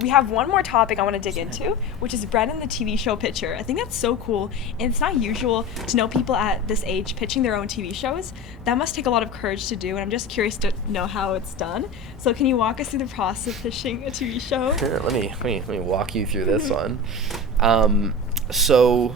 we have one more topic I want to dig into, which is Brennan the TV show pitcher. I think that's so cool, and it's not usual to know people at this age pitching their own TV shows. That must take a lot of courage to do, and I'm just curious to know how it's done. So can you walk us through the process of pitching a TV show? Here, let me walk you through this one. So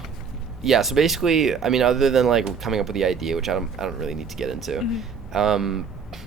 yeah, so basically, I mean, other than like coming up with the idea, which I don't really need to get into.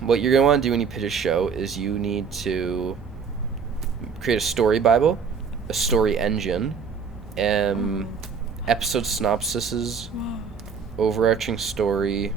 What you're gonna want to do when you pitch a show is you need to create a story bible, a story engine, episode synopsises, Whoa. overarching story.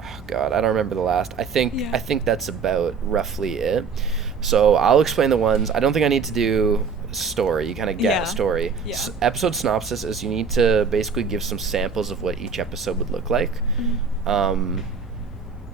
Oh God, I don't remember the last. I think that's about roughly it. So I'll explain the ones. I don't think I need to do story. You kind of get Yeah. a story. Yeah. Episode synopsis is you need to basically give some samples of what each episode would look like.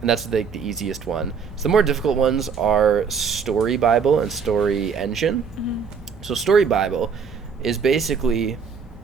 And that's the easiest one. So the more difficult ones are story bible and story engine. So story bible is basically,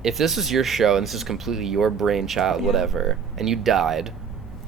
if this is your show and this is completely your brainchild, Yeah. whatever, and you died,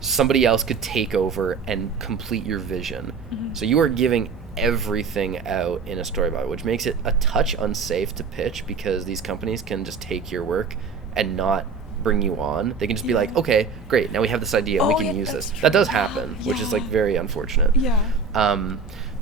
somebody else could take over and complete your vision. So you are giving everything out in a story bible, which makes it a touch unsafe to pitch, because these companies can just take your work and not bring you on. They can just be like, okay, great, now we have this idea and we Oh, can yeah, use that's this. true. That does happen, which is Yeah. like very unfortunate. Yeah.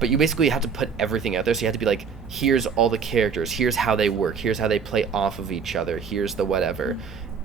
But you basically have to put everything out there. So you have to be like, here's all the characters, here's how they work, here's how they play off of each other, here's the whatever.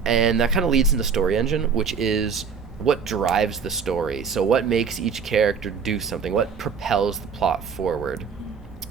And that kind of leads into story engine, which is what drives the story. So what makes each character do something, what propels the plot forward.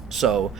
So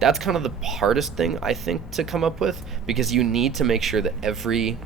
that's kind of the hardest thing, I think, to come up with, because you need to make sure that every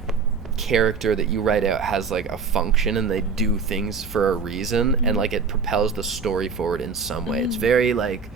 character that you write out has like a function and they do things for a reason, and like it propels the story forward in some way. It's very like,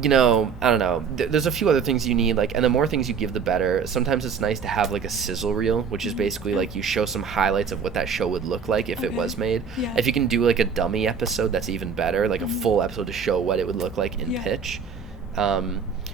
you know, I don't know, there's a few other things you need, like, and the more things you give, the better. Sometimes it's nice to have like a sizzle reel, which is basically like you show some highlights of what that show would look like if it was made. Yeah. If you can do like a dummy episode, that's even better, like a full episode to show what it would look like in Yeah. pitch.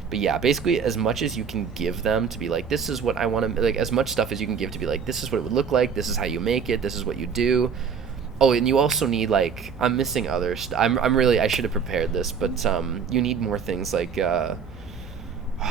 But yeah, basically as much as you can give them to be like, this is what I want to, like, as much stuff as you can give to be like, this is what it would look like, this is how you make it, this is what you do. Oh, and you also need, like, I'm missing others. I'm really, I should have prepared this, but you need more things like,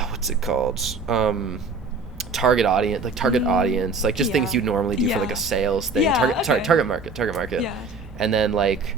what's it called? Target audience, like just things Yeah. you'd normally do for like Yeah. a sales thing. Yeah, Target okay. market. Yeah. And then like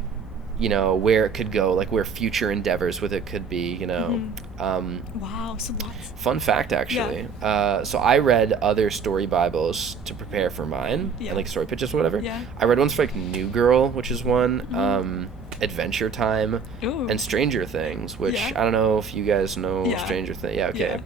you know, where it could go, like where future endeavors with it could be, you know. Wow, so lots. Fun fact, actually. So I read other story Bibles to prepare for mine, and like story pitches or whatever. Yeah. I read ones for like New Girl, which is one, Adventure Time, and Stranger Things, which I don't know if you guys know Stranger Things. Yeah, okay. Yeah.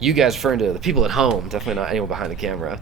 You guys referring to the people at home, definitely not anyone behind the camera.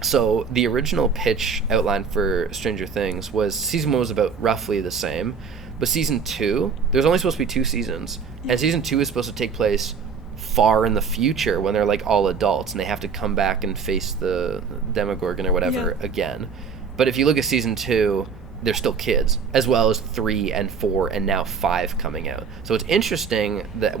So the original pitch outline for Stranger Things was season 1 was about roughly the same, but season 2, there's only supposed to be 2 seasons, and season 2 is supposed to take place far in the future when they're like all adults and they have to come back and face the Demogorgon or whatever again. But if you look at season 2, they're still kids, as well as 3 and 4 and now 5 coming out. So it's interesting that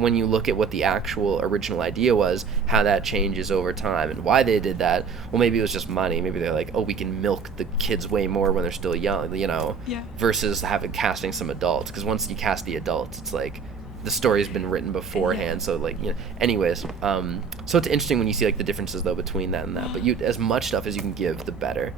when you look at what the actual original idea was, how that changes over time and why they did that. Well, maybe it was just money. Maybe they're like, oh, we can milk the kids way more when they're still young, you know, versus casting some adults. Because once you cast the adults, it's like the story's been written beforehand. So like, you know, anyways, so it's interesting when you see like the differences though between that and that. But you, as much stuff as you can give, the better.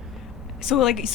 So like,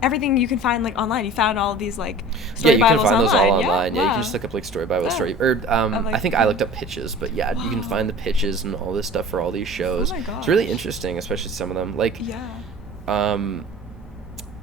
everything you can find like online. You found all of these like story you Bibles can find online. those all online. Yeah, you can just look up like story Bible story, or like, I think I looked up pitches, but you can find the pitches and all this stuff for all these shows. Oh my gosh. It's really interesting, especially some of them. Like,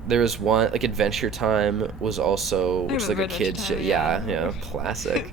there was one like Adventure Time was also which is like a kids show. Yeah, classic.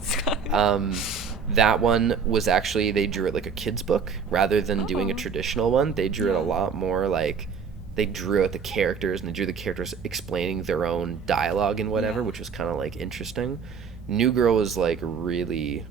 That one was actually they drew it like a kid's book rather than doing a traditional one. They drew it a lot more like. They drew out the characters, and they drew the characters explaining their own dialogue and whatever, which was kind of, like, interesting. New Girl was, like, really...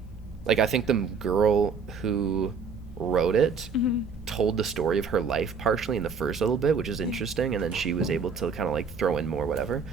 Like, I think the girl who wrote it told the story of her life partially in the first little bit, which is interesting, and then she was able to kind of, like, throw in more whatever.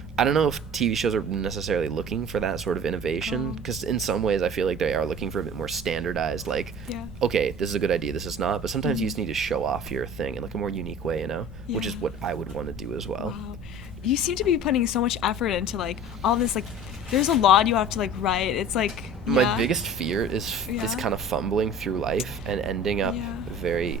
I don't know if TV shows are necessarily looking for that sort of innovation, because in some ways I feel like they are looking for a bit more standardized, like, okay, this is a good idea, this is not, but sometimes you just need to show off your thing in, like, a more unique way, you know, which is what I would want to do as well. Wow. You seem to be putting so much effort into, like, all this, like, there's a lot you have to, like, write. It's, like, my biggest fear is kind of fumbling through life and ending up very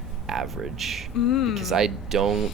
average because I don't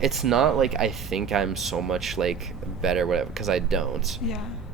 it's not like I think I'm so much like better whatever because I don't.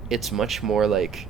It's much more like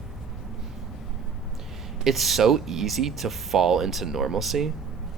it's so easy to fall into normalcy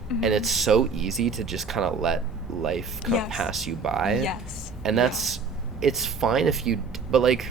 and it's so easy to just kind of let life pass you by. And that's it's fine if you but like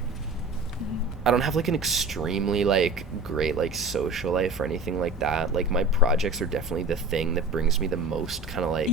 I don't have, like, an extremely, like, great, like, social life or anything like that. Like, my projects are definitely the thing that brings me the most kind of, like,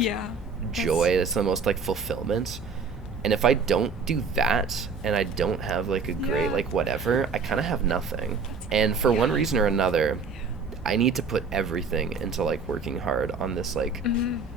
joy. That's the most, like, fulfillment. And if I don't do that and I don't have, like, a great, like, whatever, I kind of have nothing. And for one reason or another, I need to put everything into, like, working hard on this, like,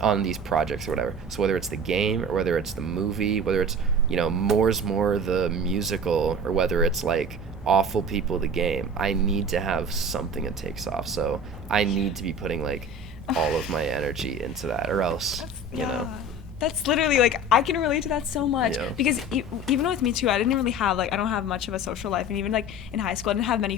on these projects or whatever. So whether it's the game or whether it's the movie, whether it's, you know, More's More, the musical, or whether it's, like, Awful People, the game, I need to have something that takes off. So I need to be putting like all of my energy into that, or else you know. That's literally like I can relate to that so much because even with me too, I didn't really have like I don't have much of a social life, and even like in high school I didn't have many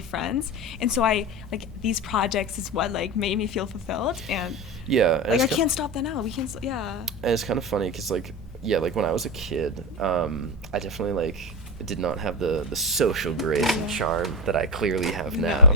friends, and so I like these projects is what like made me feel fulfilled, and like I can't stop that now. We can't and it's kind of funny because like like when I was a kid, I definitely like did not have the social grace and charm that I clearly have now.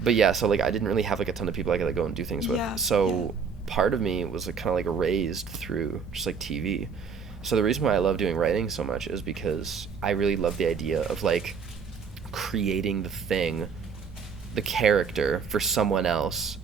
But yeah, so like I didn't really have like a ton of people I could like go and do things with. So part of me was like kind of like raised through just like TV. So the reason why I love doing writing so much is because I really love the idea of like creating the character for someone else.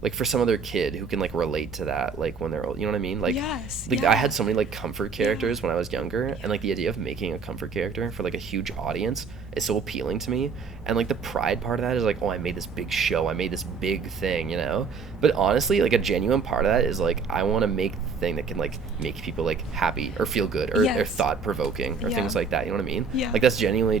Like for some other kid who can like relate to that, like when they're old, you know what I mean? Like, I had so many like comfort characters when I was younger, and like the idea of making a comfort character for like a huge audience is so appealing to me. And like the pride part of that is like, oh, I made this big show, I made this big thing, you know? But honestly, like a genuine part of that is like, I want to make the thing that can like make people like happy or feel good or thought provoking or things like that, you know what I mean? Like that's genuinely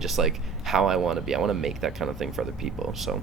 just like how I want to be. I want to make that kind of thing for other people. So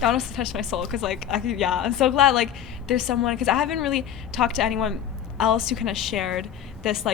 that honestly touched my soul because like I'm so glad like there's someone, because I haven't really talked to anyone else who kind of shared this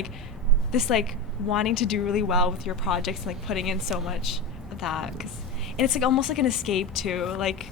wanting to do really well with your projects and like putting in so much of that, and it's like almost like an escape too, like,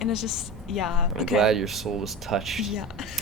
and it's just I'm glad your soul was touched.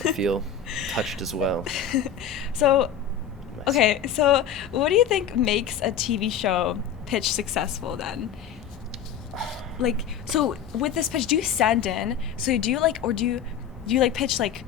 I feel touched as well. So Okay, so what do you think makes a TV show pitch successful then? Like, so with this pitch, do you send in? So do you like, or do you like pitch like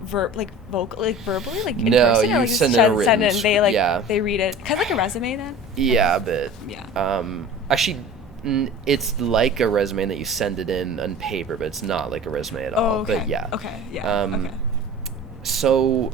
vocal, like verbally, like in No, person, or you like just send in a send written it and they like yeah. they read it, kind of like a resume then? Yeah, a bit. Yeah. Actually, it's like a resume that you send it in on paper, but it's not like a resume at all. Oh, okay. But yeah. Okay. Yeah. Okay. So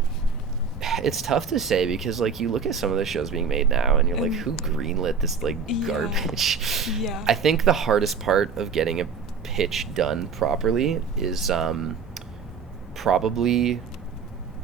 it's tough to say because like you look at some of the shows being made now and you're like, And- who greenlit this like Yeah. garbage? Yeah. I think the hardest part of getting a pitch done properly is probably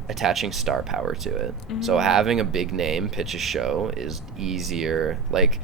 attaching star power to it. So having a big name pitch a show is easier. Like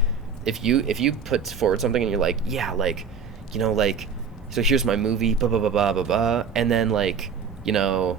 if you put forward something and you're like, yeah, like, you know, like, so here's my movie, blah blah blah blah blah blah, and then like, you know,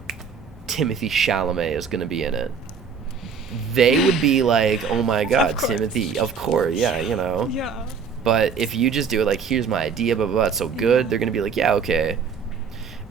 Timothy Chalamet is gonna be in it. They would be like, oh my god, course. Timothy, of course, yeah, you know. Yeah. But if you just do it like, here's my idea, blah blah blah, it's so good, they're gonna be like, yeah, okay.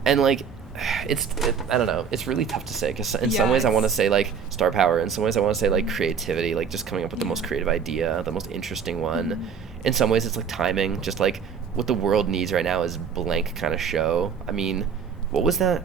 And like, I don't know, it's really tough to say because in some ways I Yes. want to say like star power, in some ways I want to say like creativity, like just coming up with the most creative idea, the most interesting one. In some ways it's like timing, just like what the world needs right now is blank kind of show. I mean, what was that?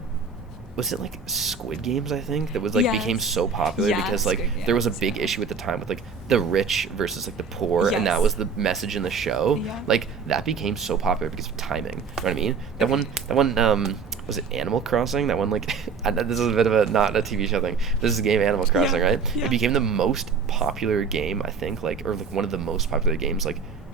Was it like Squid Games, I think, that was like became Yes. so popular Yeah, because like Squid there was a Games, big yeah. issue at the time with like the rich versus like the poor, and that Yes. was the message in the show. Yeah. Like that became so popular because of timing. You know what I mean? That one was it Animal Crossing? That one, like, this is a bit of a, not a TV show thing. This is a game, Animal Crossing, Yeah, right? yeah. It became the most popular game, I think, like, or like one of the most popular games, like,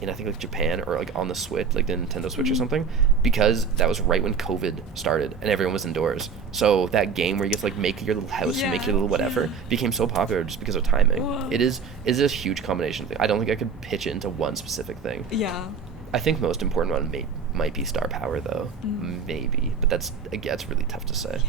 in I think like Japan or like on the Switch, like the Nintendo Switch or something, because that was right when COVID started and everyone was indoors. So that game where you get to like make your little house and make your little whatever became so popular just because of timing. Whoa. It is a huge combination thing. I don't think I could pitch it into one specific thing. Yeah. I think most important one might be star power though, maybe, but that's again, it's really tough to say.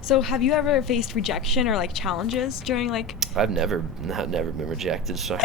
So have you ever faced rejection or like challenges during like? I've never been rejected. Sorry.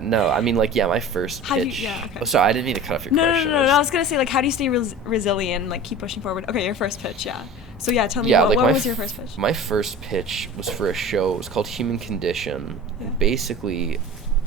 No, I mean like yeah, my first How do you- pitch. yeah, okay. Oh, sorry, I didn't mean to cut off your No, no, question. no, no, no. I was gonna say like, how do you stay resilient, like keep pushing forward? Okay, your first pitch, yeah. So yeah, tell me Yeah, what, like what my was your first pitch? My first pitch was for a show. It was called Human Condition. Yeah. Basically,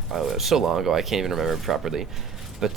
oh, it was so long ago I can't even remember it properly, but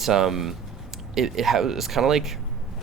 it was kind of like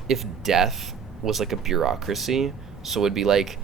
if death was like a bureaucracy. So it'd be like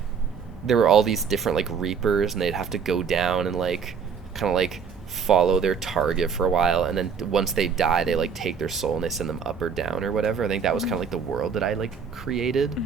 there were all these different like reapers, and they'd have to go down and like kind of like follow their target for a while, and then once they die, they like take their soul and they send them up or down or whatever. I think that was kind of like the world that I like created.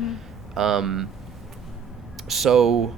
So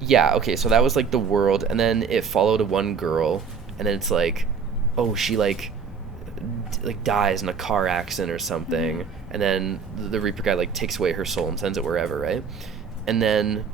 yeah, okay, so that was like the world, and then it followed one girl, and then it's like, oh, she like dies in a car accident or something, and then the Reaper guy like takes away her soul and sends it wherever, right? And then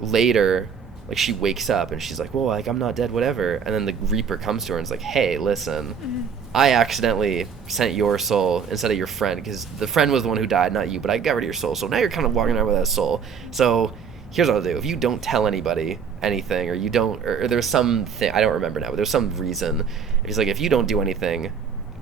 later, like she wakes up and she's like, whoa, like I'm not dead, whatever. And then the Reaper comes to her and is like, hey, listen, I accidentally sent your soul instead of your friend, because the friend was the one who died, not you, but I got rid of your soul. So now you're kind of walking around with that soul. So here's what I'll do. If you don't tell anybody anything, or you don't, or there's something, I don't remember now, but there's some reason. If he's like, if you don't do anything,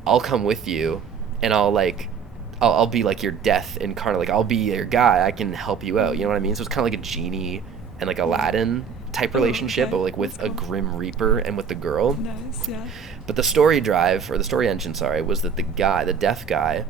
I'll come with you, and I'll be like your death incarnate. Like I'll be your guy. I can help you out. You know what I mean? So it's kind of like a genie and like Aladdin type relationship, okay. but like with That's a cool. grim Reaper and with the girl. Nice, yeah. But the story drive, or the story engine, sorry, was that the deaf guy,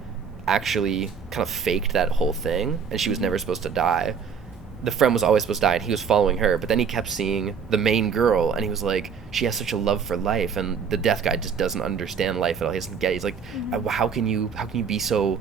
actually kind of faked that whole thing, and she was never supposed to die. The friend was always supposed to die, and he was following her, but then he kept seeing the main girl, and he was like, she has such a love for life, and the deaf guy just doesn't understand life at all. He doesn't get it. He's like, how can you be so,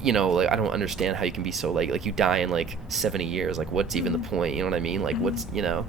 you know, like, I don't understand how you can be so, like you die in, like, 70 years. Like, what's even the point? You know what I mean? Like, what's, you know?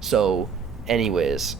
So, anyways,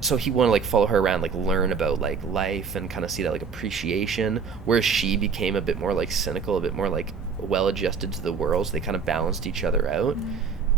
so he wanted to, like, follow her around, like, learn about, like, life and kind of see that, like, appreciation, whereas she became a bit more, like, cynical, a bit more, like, well-adjusted to the world, so they kind of balanced each other out.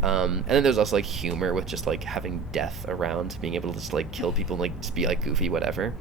And then there's also, like, humor with just, like, having death around, being able to just, like, kill people and, like, just be, like, goofy, whatever.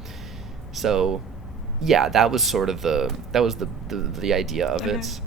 So, yeah, that was sort of the idea of it.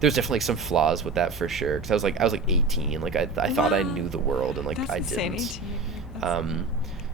There's definitely some flaws with that for sure, because I was like 18, like I thought I knew the world, and like That's I insane, didn't. 18.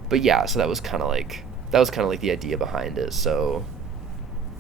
But yeah, so that was kind of like the idea behind it. So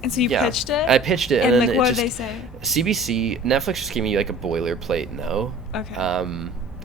And so you yeah, pitched it? I pitched it, And then like, what it did they just, say? CBC, Netflix just gave me like a boilerplate no. Okay.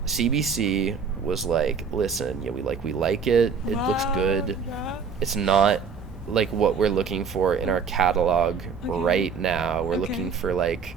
CBC was like, listen, yeah, we like it. It looks good. Yeah. It's not like what we're looking for in our catalog right now. We're looking for like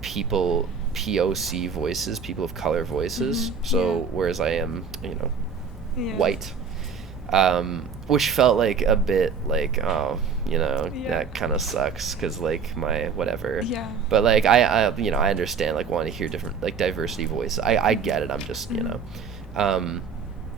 people, POC voices, people of color voices. So whereas I am, white, which felt like a bit like, that kind of sucks because like my whatever. Yeah. But like I understand like wanting to hear different like diversity voice. I get it. I'm just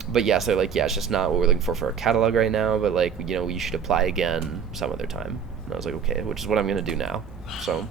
but yeah, so like, yeah, it's just not what we're looking for our catalog right now, but like, you should apply again some other time. And I was like, okay, which is what I'm going to do now. So.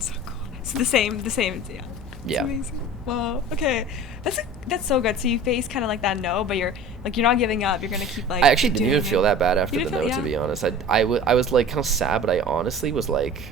So cool. So the same, yeah. Yeah. Amazing. Wow. Okay. That's so good. So you face kind of like that no, but you're not giving up. You're going to keep like. I actually didn't even feel that bad after You the didn't no, feel- to be honest. I was like kind of sad, but I honestly was like,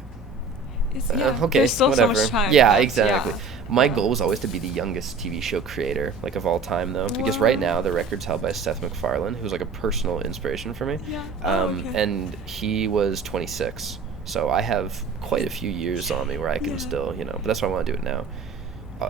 okay, There's still whatever. so much time. Yeah, left. exactly. Yeah. My goal was always to be the youngest TV show creator, like of all time, though, because right now the record's held by Seth MacFarlane, who's like a personal inspiration for me. Yeah. And he was 26, so I have quite a few years on me where I can still, but that's why I want to do it now.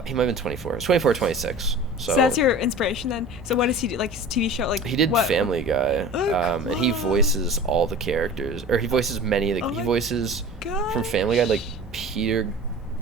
He might have been 24. It's 24 or 26. So that's your inspiration then. So what does he do? Like his TV show, like he did what? Family Guy, Oh, and he voices all the characters, or he voices many of the. He voices from Family Guy like Peter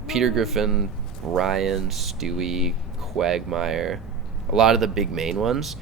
Griffin, Ryan, Stewie, Quagmire, a lot of the big main ones,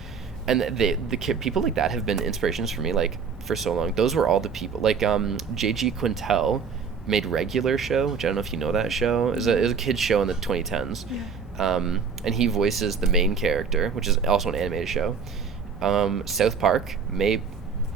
and the people like that have been inspirations for me like for so long. Those were all the people like J.G. Quintel made Regular Show, which I don't know if you know that show. It was a kid's show in the 2010s. Yeah. And he voices the main character, which is also an animated show. South Park,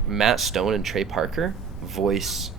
Matt Stone and Trey Parker voice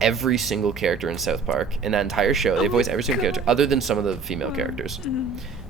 every single character in South Park. In that entire show, they voice every single character, other than some of the female characters.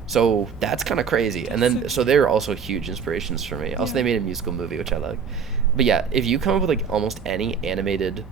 So that's kind of crazy. And then, so they were also huge inspirations for me. Also, they made a musical movie, which I like. But yeah, if you come up with like almost any animated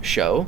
show,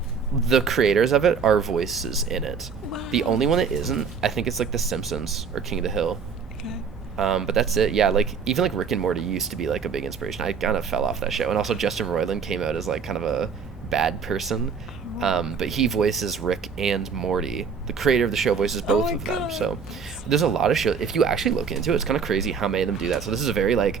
the creators of it are voices in it. Wow. The only one that isn't, I think it's like The Simpsons or King of the Hill. Okay. But that's it. Yeah, like even like Rick and Morty used to be like a big inspiration. I kind of fell off that show, and also Justin Roiland came out as like kind of a bad person. But he voices Rick and Morty. The creator of the show voices both of them. So there's a lot of shows. If you actually look into it, it's kind of crazy how many of them do that. So this is a very like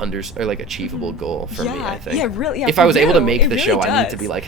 achievable goal for me, I think. Yeah, really. Yeah, if I was able to you, make it the really show, I need does. to be like,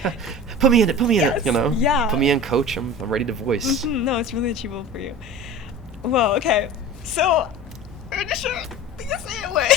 put me in it, Yes, yeah. Put me in, coach. I'm ready to voice. No, it's really achievable for you. Well, okay. So, I'm gonna show you say away.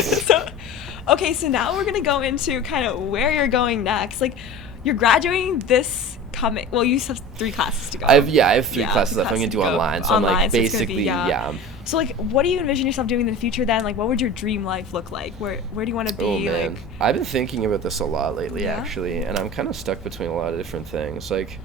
So now we're gonna go into kind of where you're going next. Like, you're graduating this coming. Well, you have 3 classes to go. I have 3 classes left. I'm gonna do to go. online. So I'm like so it's gonna basically, be, yeah. So like, what do you envision yourself doing in the future then? Like, what would your dream life look like? Where do you want to be? Oh man, like, I've been thinking about this a lot lately, Yeah? actually, and I'm kind of stuck between a lot of different things. Like,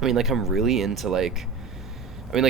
I mean, like I'm really into like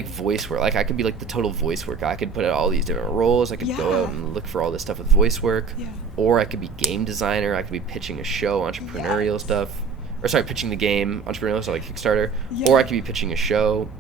voice work. Like I could be like the total voice work guy. I could put out all these different roles. I could go out and look for all this stuff with voice work. Yeah. Or I could be game designer. I could be pitching a show, entrepreneurial stuff. Or sorry, pitching the game, entrepreneurial, so like Kickstarter. Yeah. Or I could be pitching a show,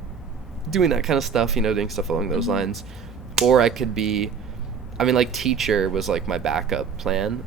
doing that kind of stuff, doing stuff along those lines. Or I could be, like teacher was like my backup plan.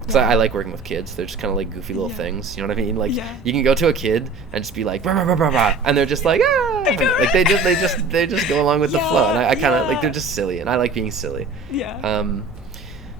Because I like working with kids. They're just kind of like goofy little things. You know what I mean? Like you can go to a kid and just be like, rah, rah, rah, rah, rah, and they're just like, ah, like they just go along with the flow, and I kind of like they're just silly, and I like being silly. Yeah.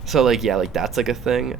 So like like that's like a thing.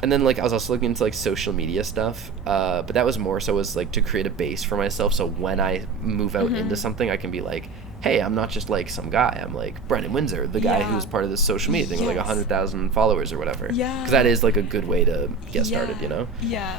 And then like I was also looking into like social media stuff, but that was more so as like to create a base for myself. So when I move out into something, I can be like, hey, I'm not just like some guy. I'm like Brennan Windsor, the guy who's part of this social media thing with like 100,000 followers or whatever. Yeah. Because that is like a good way to get started, Yeah.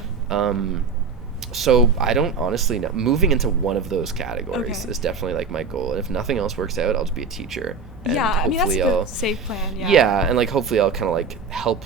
So I don't honestly know. Moving into one of those categories is definitely like my goal. And if nothing else works out, I'll just be a teacher. And Yeah, hopefully that's a good safe plan. Yeah. Yeah, and like hopefully I'll kind of like help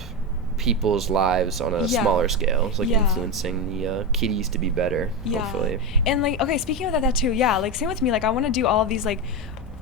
people's lives on a smaller scale. It's like influencing the kiddies to be better, hopefully. And like, okay, speaking of that too, like same with me. Like I want to do all of these like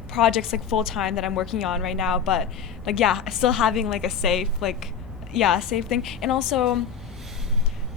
projects like full time that I'm working on right now, but like still having like a safe safe thing. And also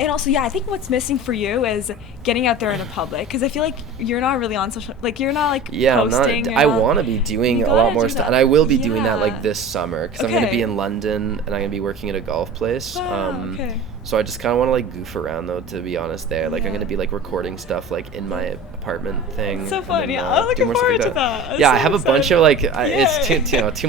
I think what's missing for you is getting out there in the public, because I feel like you're not really on social, like you're not like posting. I want to be doing a lot more stuff, and I will be doing that like Yeah. this summer, because I'm going to be in London and I'm going to be working at a golf place. Wow, okay. So I just kind of want to like goof around though, to be honest. There, like I'm Yeah. gonna be like recording stuff like in my apartment thing. That's so and fun. then, Yeah, I'm do looking more stuff forward like to that. I'm Yeah, so I have a bunch of excited. like it's Yay. too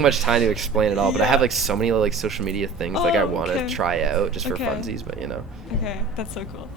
much time to explain it all, but I have Yeah. like so many like social media things like I Oh, want to okay. try out just for Okay. funsies, but you know. Okay, that's so cool.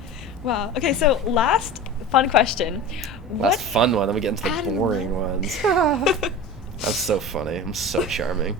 Wow. Okay, so last fun question. Last fun one, then we get into the Adam- boring ones. That's so funny. I'm so charming.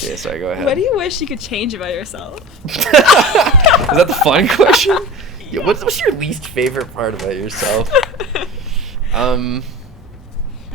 Yeah, sorry, go ahead. What do you wish you could change about yourself? Is that the fun question? Yeah. What's your least favorite part about yourself?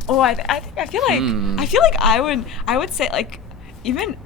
Oh, I feel like I would say like even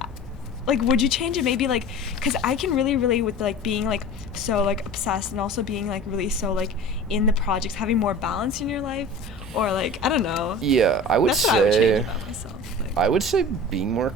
like would you change it maybe like because I can really relate with like being like so like obsessed and also being like really so like in the projects, having more balance in your life, or like I don't know. Yeah, I would That's say what I would change about myself. Like, I would say being more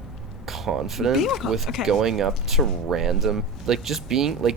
confident Being more with okay. going up to random, like just being I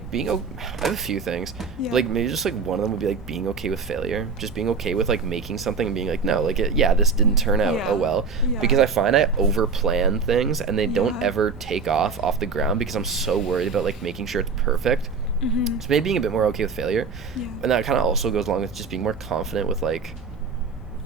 have a few things. Yeah. Like maybe just like one of them would be like being okay with failure, just being okay with like making something and being like no, like yeah, this didn't turn out Yeah. oh well, Yeah. because I find I overplan things and they don't Yeah. ever take off the ground because I'm so worried about like making sure it's perfect. Mhm. So maybe being a bit more okay with failure, Yeah. and that kind of also goes along with just being more confident with like,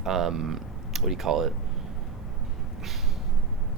what do you call it?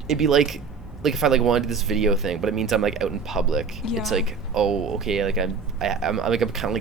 It'd be like if I like want to do this video thing, but it means I'm like out in public. Yeah. It's like, oh, okay, like I'm kind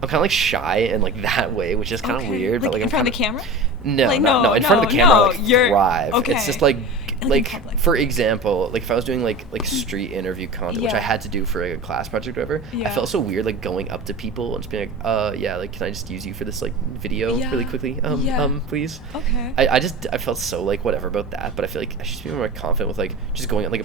of like shy and like that way, which is kind of Okay. weird. Like but like in I'm front of kinda, the camera? No, Like, no, in front of the camera, no, like you're- thrive. okay. It's just like in like public. for example, like if I was doing like street interview content, which I Yeah. had to do for like a class project or whatever, I Yeah. felt so weird like going up to people and just being like, yeah, like can I just use you for this like video really Yeah. quickly? Yeah. Please. Okay. I felt so like whatever about that, but I feel like I should be more confident with like just going out like a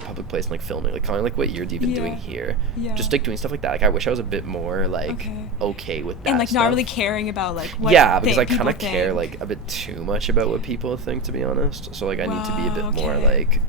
public place and like filming, like kind of like what you're even doing Yeah. here. Yeah. Just like doing stuff like that. Like I wish I was a bit more like Okay. with that. And like stuff. not really caring about like what Yeah, because I people kind of care think. like a bit too much about what people think, to be honest. So like I need to be a bit Wow, more okay. like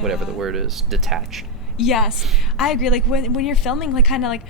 whatever the Yeah. word is, detached. Yes, I agree. Like when you're filming, like kind of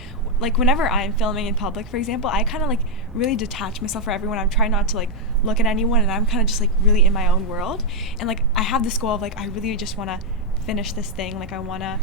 like whenever I'm filming in public, for example, I kind of like really detach myself from everyone. I'm trying not to like look at anyone, and I'm kind of just like really in my own world. And like I have this goal of like I really just want to finish this thing. Like I want to,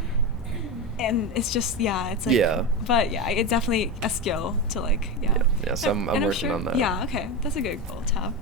and it's just it's like Yeah. But yeah, it's definitely a skill to like Yeah, so I'm And working on that. Yeah, okay, that's a good goal to have.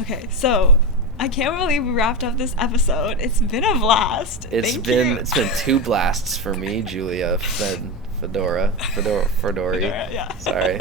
Okay, so I can't believe we wrapped up this episode. It's been a blast. It's Thank been you. it's been 2 blasts for me, Julia, Fedori. Yeah. Sorry,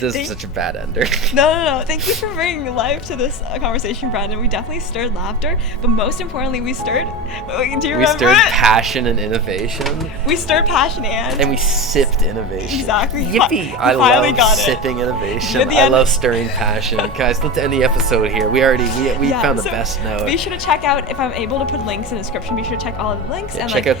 this Thank- is such a bad ender. No. Thank you for bringing life to this conversation, Brandon. We definitely stirred laughter, but most importantly, we stirred. Do you We remember stirred it? passion and innovation, We stirred passion and we sipped innovation. Exactly. Yippee! We I finally love got it. sipping innovation. At the I end- love stirring passion. Guys, let's end the episode here. We found the so best note. Be sure to check out, if I'm able to put links in the description, be sure to check all of the links. Yeah, and check like, out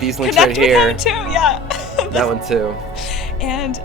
these links connect right here. with him too, yeah. That one too. And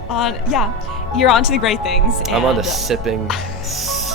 you're on to the great things. I'm on to and- sipping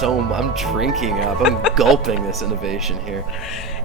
I'm drinking up. I'm gulping this innovation here.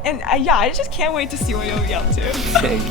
And I just can't wait to see what you'll be up to. Thank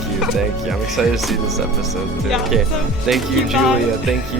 you. I'm excited to see this episode too. Yeah, Okay. so Thank you, bye. Julia. Thank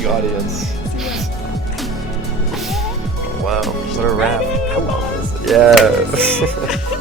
you, audience. See ya. Wow, what a wrap. Brandon, How long was it? Yeah.